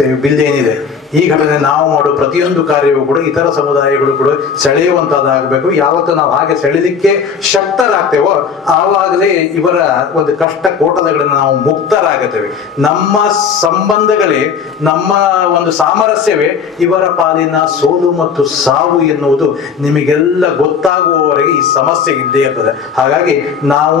ಬಿಲ್ ಏನಿದೆ, ಈ ಘಟನೆ ನಾವು ಮಾಡುವ ಪ್ರತಿಯೊಂದು ಕಾರ್ಯವೂ ಕೂಡ ಇತರ ಸಮುದಾಯಗಳು ಕೂಡ ಸೆಳೆಯುವಂತದ್ದಾಗಬೇಕು. ಯಾವತ್ತು ನಾವು ಹಾಗೆ ಸೆಳೆಲಿಕ್ಕೆ ಶಕ್ತರಾಗ್ತೇವೋ ಆವಾಗಲೇ ಇವರ ಒಂದು ಕಷ್ಟ ಕೋಟಲಗಳಿಂದ ನಾವು ಮುಕ್ತರಾಗುತ್ತೇವೆ. ನಮ್ಮ ಸಂಬಂಧಗಳೇ, ನಮ್ಮ ಒಂದು ಸಾಮರಸ್ಯವೇ ಇವರ ಪಾಲಿನ ಸೋಲು ಮತ್ತು ಸಾವು ಎನ್ನುವುದು ನಿಮಗೆಲ್ಲ ಗೊತ್ತಾಗುವವರೆಗೆ ಈ ಸಮಸ್ಯೆ ಇದ್ದೇ ಇರ್ತದೆ. ಹಾಗಾಗಿ ನಾವು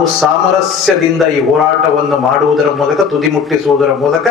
ಸಾಮರಸ್ಯದಿಂದ ಈ ಹೋರಾಟವನ್ನು ಮಾಡುವುದರ ಮೂಲಕ, ತುದಿ ಮುಟ್ಟಿಸುವುದರ ಮೂಲಕ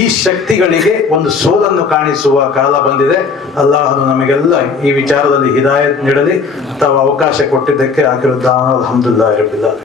ಈ ಶಕ್ತಿಗಳಿಗೆ ಒಂದು ಸೋಲನ್ನು ಕಾಣಿಸುವ ಕಾಲ ಬಂದಿದೆ. ಅಲ್ಲಾಹನು ನಮಗೆಲ್ಲ ಈ ವಿಚಾರದಲ್ಲಿ ಹಿದಾಯತ್ ನೀಡಲಿ. ತಾವು ಅವಕಾಶ ಕೊಟ್ಟಿದ್ದಕ್ಕೆ ಅಲ್ಹಮ್ದುಲಿಲ್ಲಾಹಿ ರಬ್ಬಿಲ್ ಆಲಮೀನ್.